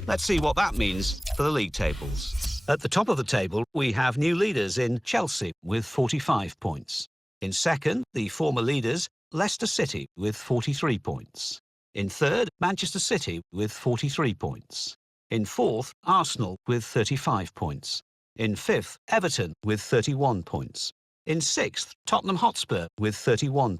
Let's see what that means for the league tables. At the top of the table, we have new leaders in Chelsea with 45 points. In second, the former leaders, Leicester City with 43 points. In third, Manchester City with 43 points. In fourth, Arsenal with 35 points. In fifth, Everton with 31 points. In sixth, Tottenham Hotspur with 31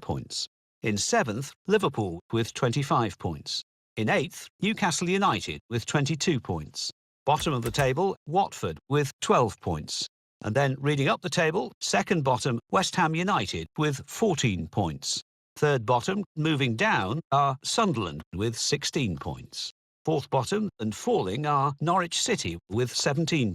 points. In seventh, Liverpool with 25 points. In eighth, Newcastle United with 22 points. Bottom of the table, Watford with 12 points. And then reading up the table, second bottom, West Ham United with 14 points. Third bottom, moving down, are Sunderland with 16 points. Fourth bottom and falling are Norwich City with 17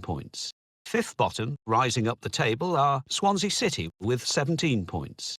points. Fifth bottom, rising up the table, are Swansea City with 17 points.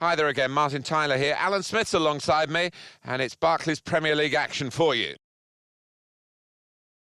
Hi there again, Martin Tyler here. Alan Smith's alongside me, and it's Barclays Premier League action for you.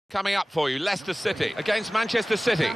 Coming up for you, Leicester City against Manchester City.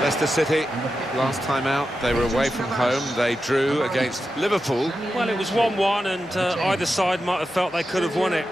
Leicester City, last time out, they were away from home. They drew against Liverpool. Well, it was 1-1, and either side might have felt they could have won it.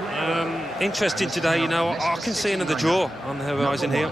Interesting today, you know, I can see another draw on the horizon here.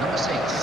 Number 6.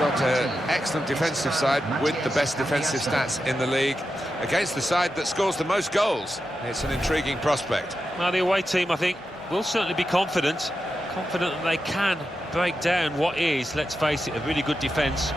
Got an excellent defensive side with the best defensive stats in the league against the side that scores the most goals. It's an intriguing prospect. Well, the away team, I think, will certainly be confident that they can break down what is, let's face it, a really good defence.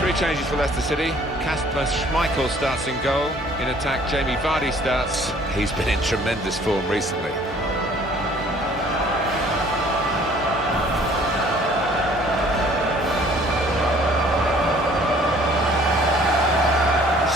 Three changes for Leicester City. Kasper Schmeichel starts in goal. In attack, Jamie Vardy starts. He's been in tremendous form recently.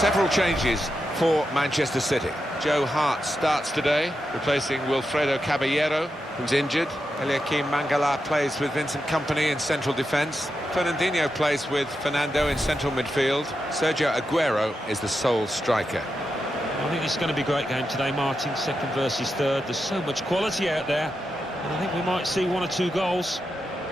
Several changes for Manchester City. Joe Hart starts today, replacing Wilfredo Caballero, who's injured. Eliakim Mangala plays with Vincent Kompany in central defence. Fernandinho plays with Fernando in central midfield. Sergio Aguero is the sole striker. I think it's going to be a great game today, Martin. Second versus third. There's so much quality out there, and I think we might see 1 or 2 goals.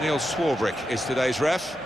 Neil Swarbrick is today's ref.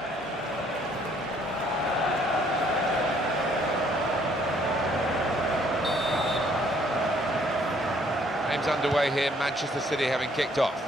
Game's underway here, Manchester City having kicked off.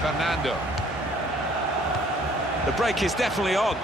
Fernando. The break is definitely on.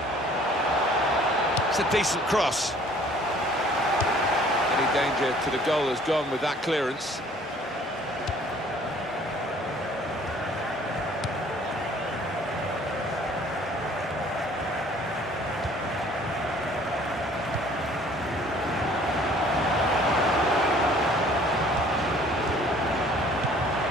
It's a decent cross. Any danger to the goal has gone with that clearance.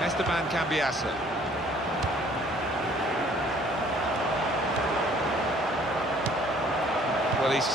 Esteban Cambiasso. Well, he's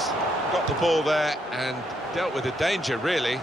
got the ball there and dealt with the danger, really.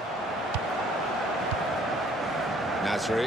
Nasri.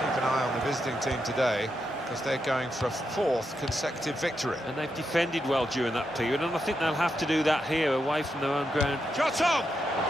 Keep an eye on the visiting team today, because they're going for a 4th consecutive victory. And they've defended well during that period, and I think they'll have to do that here, away from their own ground. Shot on!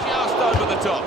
Just over the top.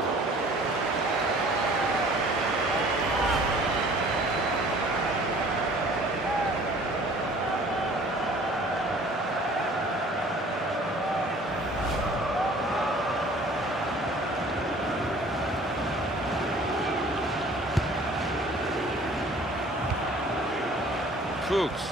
Fuchs.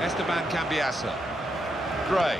Esteban Cambiasso. Gray.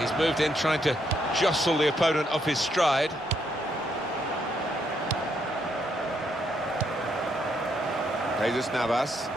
He's moved in trying to jostle the opponent off his stride. Jesus Navas.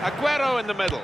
Aguero in the middle.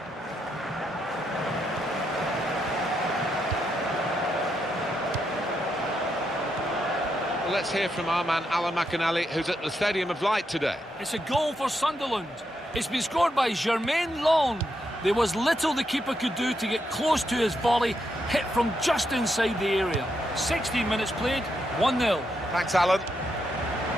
Well, let's hear from our man Alan McInally, who's at the Stadium of Light today. It's a goal for Sunderland. It's been scored by Jermaine Long. There was little the keeper could do to get close to his volley, hit from just inside the area. 16 minutes played, 1-0. Thanks, Alan.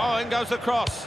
Oh, in goes the cross.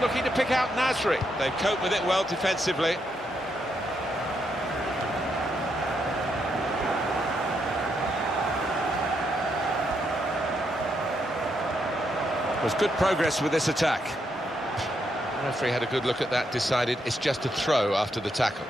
Looking to pick out Nasri. They've coped with it well defensively. Was good progress with this attack. The referee had a good look at that, decided it's just a throw after the tackle.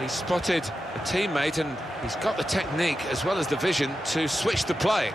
He's spotted a teammate and he's got the technique as well as the vision to switch the play.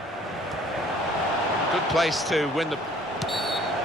Good place to win the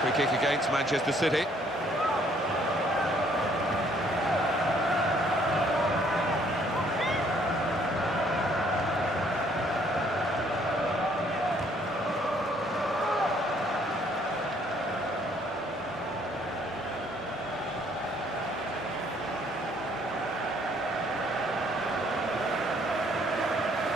free kick against Manchester City.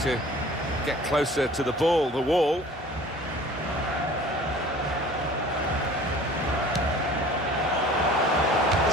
To get closer to the ball, the wall.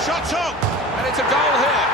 Shot's on, and it's a goal here.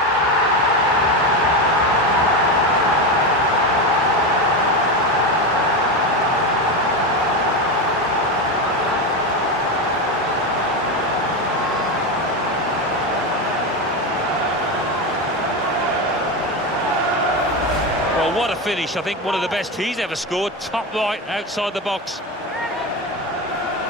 Well, what a finish. I think one of the best he's ever scored. Top right, outside the box.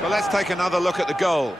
Well, let's take another look at the goal.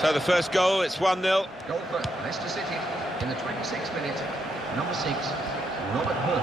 So the first goal, it's 1-0. Goal for Leicester City in the 26th minute. Number 6, Robert Hood.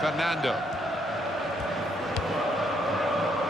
Fernando.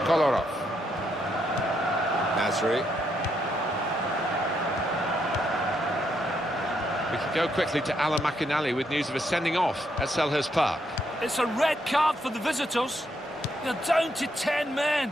Kolarov. Nasri. We can go quickly to Alan McInally with news of a sending off at Selhurst Park. It's a red card for the visitors. They're down to 10 men.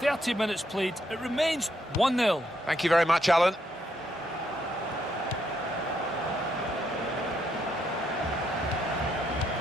30 minutes played. It remains 1-0. Thank you very much, Alan.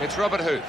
It's Robert Huth.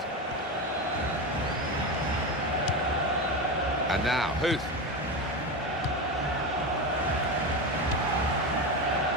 And now, Huth.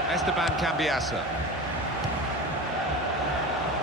Esteban Cambiasso.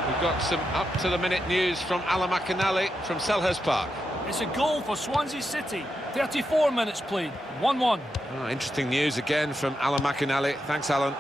We've got some up-to-the-minute news from Alan McInally from Selhurst Park. It's a goal for Swansea City. 34 minutes played. 1-1. Oh, interesting news again from Alan McInally. Thanks, Alan.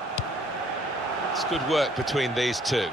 It's good work between these two.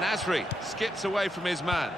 Nasri skips away from his man.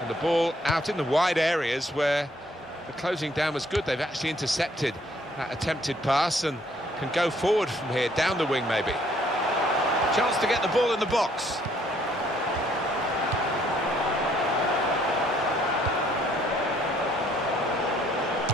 And the ball out in the wide areas where The closing down was good. They've actually intercepted that attempted pass and can go forward from here, down the wing maybe. Chance to get the ball in the box.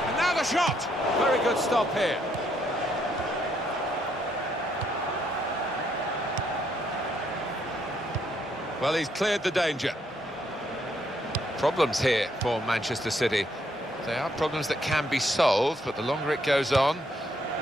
And now the shot. Very good stop here. Well, he's cleared the danger. Problems here for Manchester City. They are problems that can be solved, but the longer it goes on,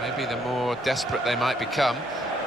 maybe the more desperate they might become.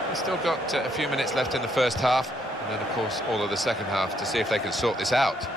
They've still got a few minutes left in the first half, and then, of course, all of the second half to see if they can sort this out.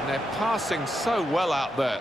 And they're passing so well out there.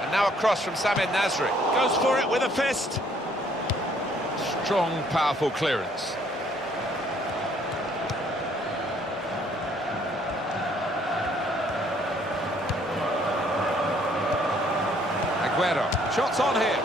And now a cross from Samir Nasri. Goes for it with a fist. Strong, powerful clearance. Aguero, shots on here.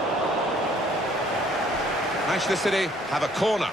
Manchester City have a corner.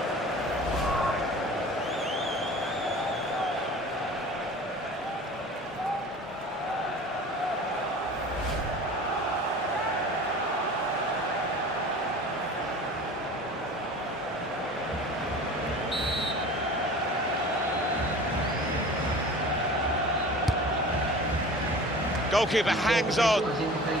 Goalkeeper hangs on. As indicated,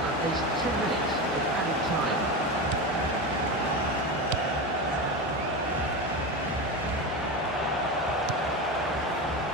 at least 2 minutes of added time.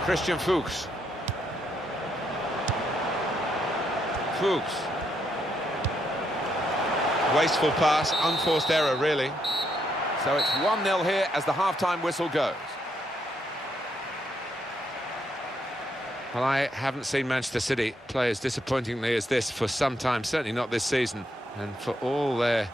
Christian Fuchs. Fuchs. Wasteful pass, unforced error really. So it's 1-0 here as the half-time whistle goes. Well, I haven't seen Manchester City play as disappointingly as this for some time, certainly not this season. And for all their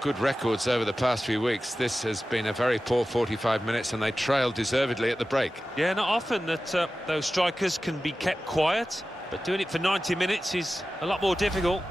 good records over the past few weeks, this has been a very poor 45 minutes, and they trailed deservedly at the break. Yeah, not often that those strikers can be kept quiet, but doing it for 90 minutes is a lot more difficult.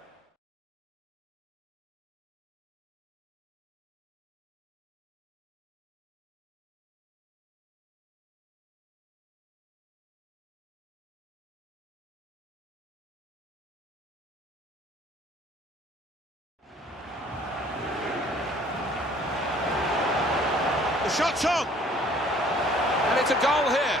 The shot's on! And it's a goal here.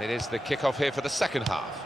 And it is the kick-off here for the second half.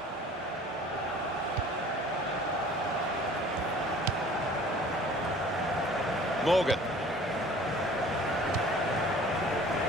Morgan.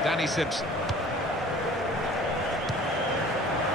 Danny Simpson.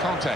Conte.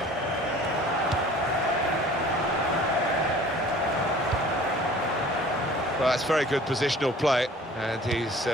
Well, that's very good positional play, and he's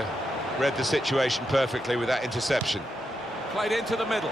read the situation perfectly with that interception. Played into the middle.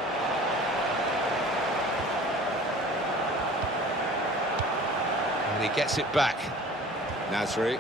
And he gets it back. Nasri.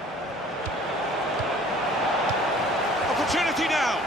Opportunity now.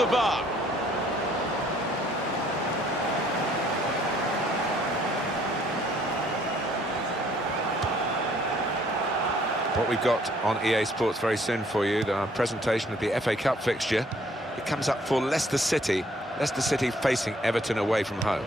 the bar. What we've got on EA Sports very soon for you, the presentation of the FA Cup fixture. It comes up for Leicester City. Leicester City facing Everton away from home.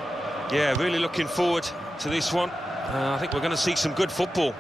Yeah, really looking forward to this one. I think we're going to see some good football.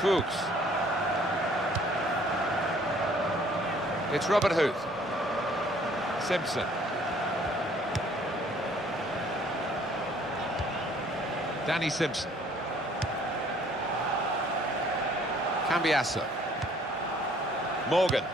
Fuchs. It's Robert Huth. Simpson. Danny Simpson. Cambiasso. Morgan.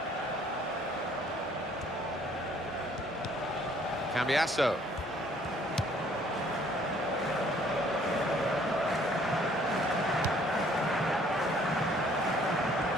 Cambiasso.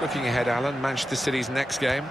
Looking ahead, Alan, Manchester City's next game.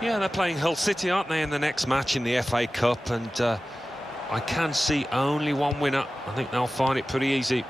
Yeah, they're playing Hull City, aren't they, in the next match in the FA Cup, and I can see only one winner. I think they'll find it pretty easy.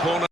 Corner.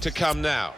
To come now.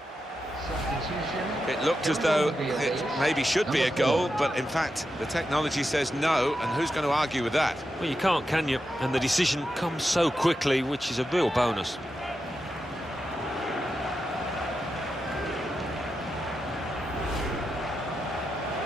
It looked as though it maybe should be a goal, but in fact the technology says no, and who's going to argue with that? Well, you can't, can you? And the decision comes so quickly, which is a real bonus.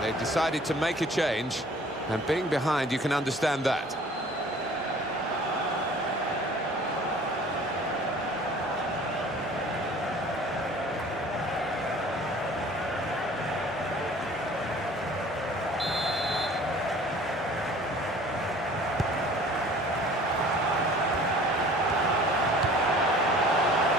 They've decided to make a change, and being behind, you can understand that.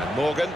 And Morgan.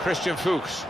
Christian Fuchs.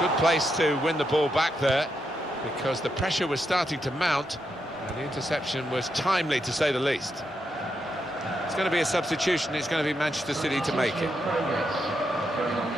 Good place to win the ball back there, because the pressure was starting to mount and the interception was timely, to say the least. It's going to be a substitution. It's going to be Manchester City to make it.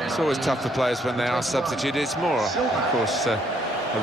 It's always tough for players when they are substituted. It's more, of course, a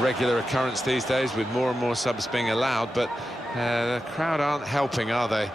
regular occurrence these days with more and more subs being allowed, but the crowd aren't helping, are they?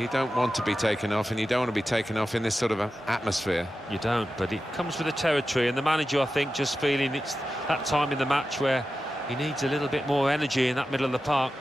You don't want to be taken off, and you don't want to be taken off in this sort of atmosphere. You don't, but it comes with the territory, and the manager, I think, just feeling it's that time in the match where he needs a little bit more energy in that middle of the park.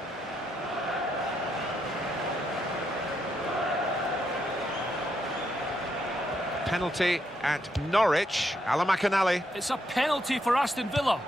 Penalty at Norwich. Alan McInally. It's a penalty for Aston Villa.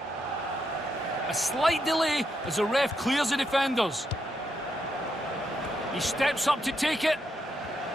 A slight delay as the ref clears the defenders. He steps up to take it.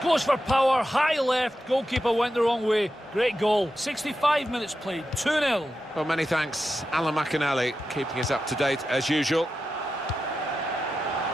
Goes for power, high left. Goalkeeper went the wrong way. Great goal. 65 minutes played, 2-0. Well, many thanks, Alan McInally, keeping us up to date as usual.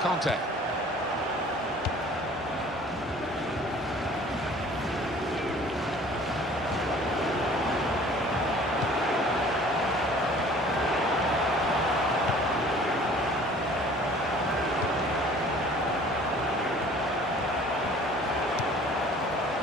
Conte.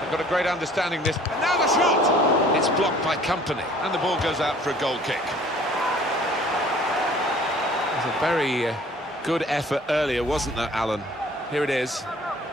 Got a great understanding this, and now the shot! It's blocked by Company, and the ball goes out for a goal kick. It was a very good effort earlier, wasn't there, Alan? Here it is.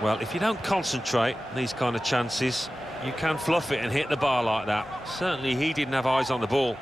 Well, if you don't concentrate on these kind of chances, you can fluff it and hit the bar like that. Certainly he didn't have eyes on the ball.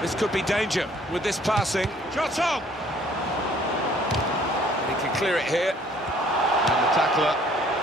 This could be danger with this passing. Shot on! He can clear it here. And the tackler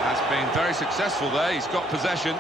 has been very successful there. He's got possession.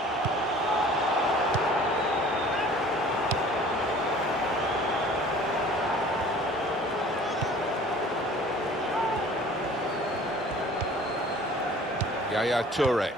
Yaya Toure.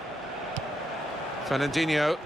Fernandinho.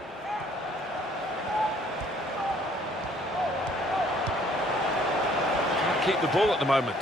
Keep the ball at the moment.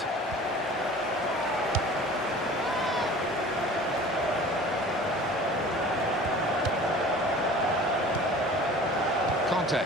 Conte.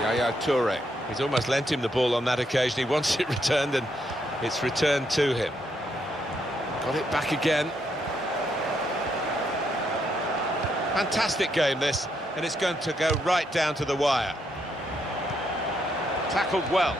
Yaya Toure. He's almost lent him the ball on that occasion. He wants it returned, and it's returned to him. Got it back again. Fantastic game, this, and it's going to go right down to the wire. Tackled well.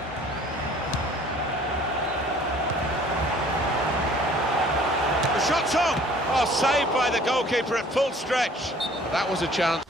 The shot's on! Oh, saved by the goalkeeper at full stretch. That was a chance.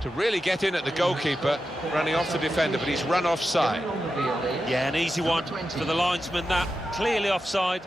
To really get in at the goalkeeper, running off the defender, but he's run offside. Yeah, an easy one for the linesman, that. Clearly offside.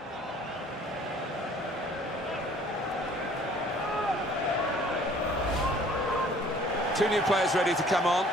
Two new players ready to come on.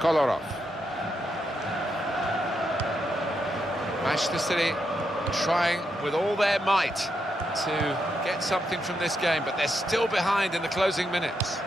Kolarov. Manchester City trying with all their might to get something from this game, but they're still behind in the closing minutes.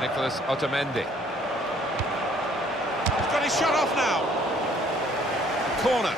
Nicolas Otamendi. He's got his shot off now. Corner.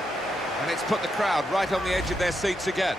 And it's put the crowd right on the edge of their seats again.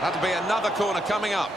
That'll be another corner coming up.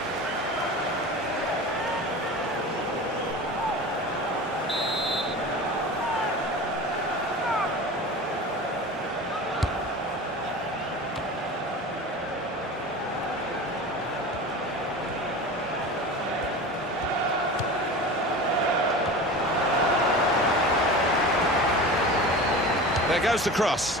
There goes the cross.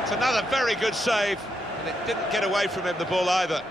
It's another very good save, and it didn't get away from him, the ball, either.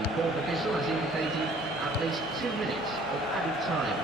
The fourth official has indicated at least 2 minutes of added time.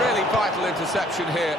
Really vital interception here.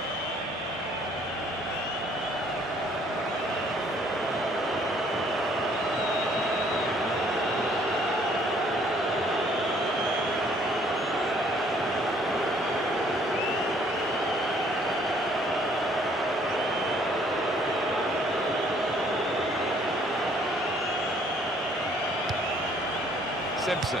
Simpson.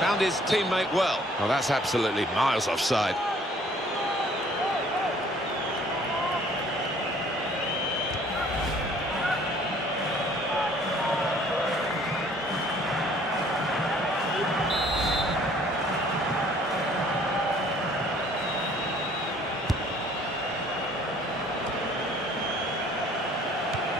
Found his teammate well. Well, that's absolutely miles offside.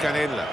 Canilla.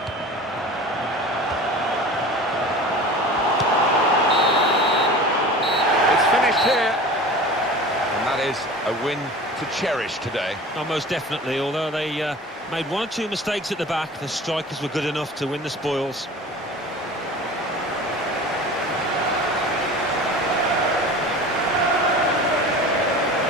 It's finished here, and that is a win to cherish today. Most definitely, although they made 1 or 2 mistakes at the back, the strikers were good enough to win the spoils.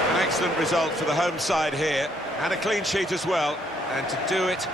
An excellent result for the home side here, and a clean sheet as well, and to do it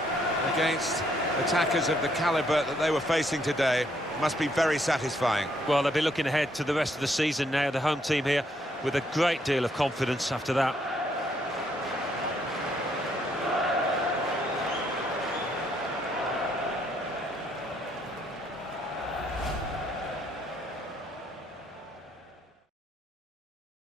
against Attackers of the calibre that they were facing today must be very satisfying. Well, they'll be looking ahead to the rest of the season now, the home team here, with a great deal of confidence after that.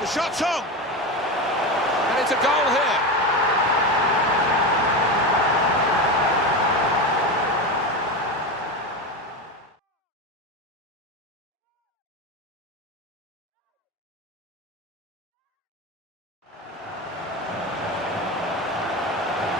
The shot's on! And it's a goal here.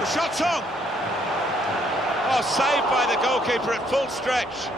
The shot's on! Oh, saved by the goalkeeper at full stretch.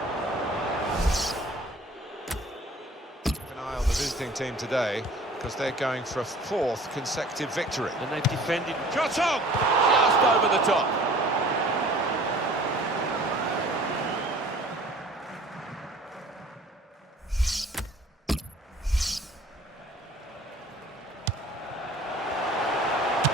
Keep an eye on the visiting team today, because they're going for a 4th consecutive victory. And they've defended. Shot on! Just over the top.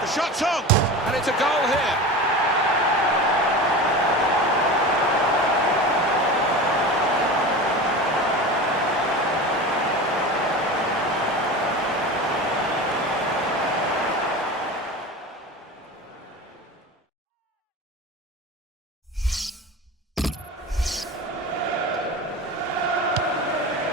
The shot's on! And it's a goal here.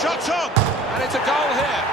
Shot's on, and it's a goal here.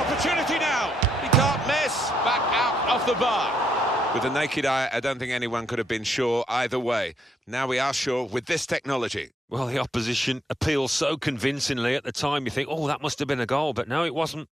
Opportunity now. He can't miss. Back out off the bar. With the naked eye, I don't think anyone could have been sure either way. Now we are sure with this technology. Well, the opposition appeals so convincingly at the time, you think, oh, that must have been a goal, but no, it wasn't.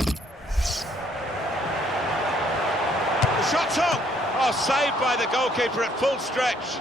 The shot's on. Oh, saved by the goalkeeper at full stretch.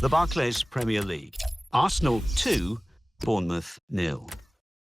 The Barclays Premier League. Arsenal 2, Bournemouth 0.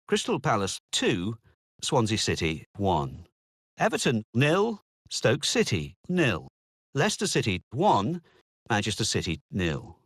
Crystal Palace 2, Swansea City 1. Everton 0, Stoke City 0. Leicester City 1, Manchester City 0.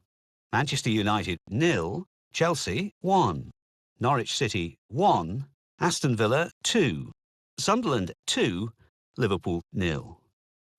Manchester United 0, Chelsea 1. Norwich City 1, Aston Villa 2. Sunderland 2, Liverpool 0.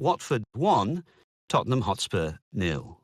Watford 1, Tottenham Hotspur 0.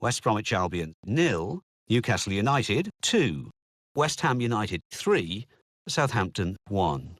West Bromwich Albion 0, Newcastle United 2. West Ham United 3, Southampton 1.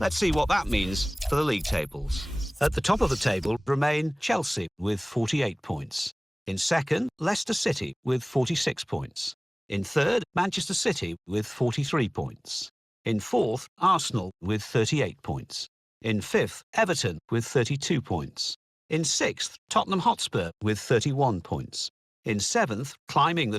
Let's see what that means for the league tables. At the top of the table remain Chelsea with 48 points. In second, Leicester City with 46 points. In third, Manchester City with 43 points. In fourth, Arsenal with 38 points. In fifth, Everton with 32 points. In sixth, Tottenham Hotspur with 31 points. In seventh, climbing the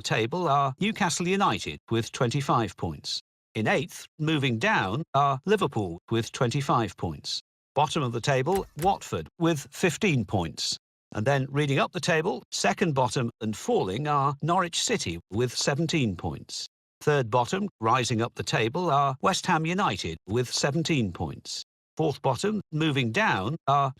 table, are Newcastle United with 25 points. In eighth, moving down, are Liverpool with 25 points. Bottom of the table, Watford with 15 points. And then reading up the table, second bottom and falling are Norwich City with 17 points. Third bottom, rising up the table, are West Ham United with 17 points. Fourth bottom, moving down, are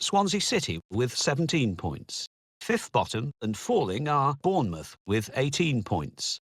Swansea City with 17 points. Fifth bottom and falling are Bournemouth with 18 points.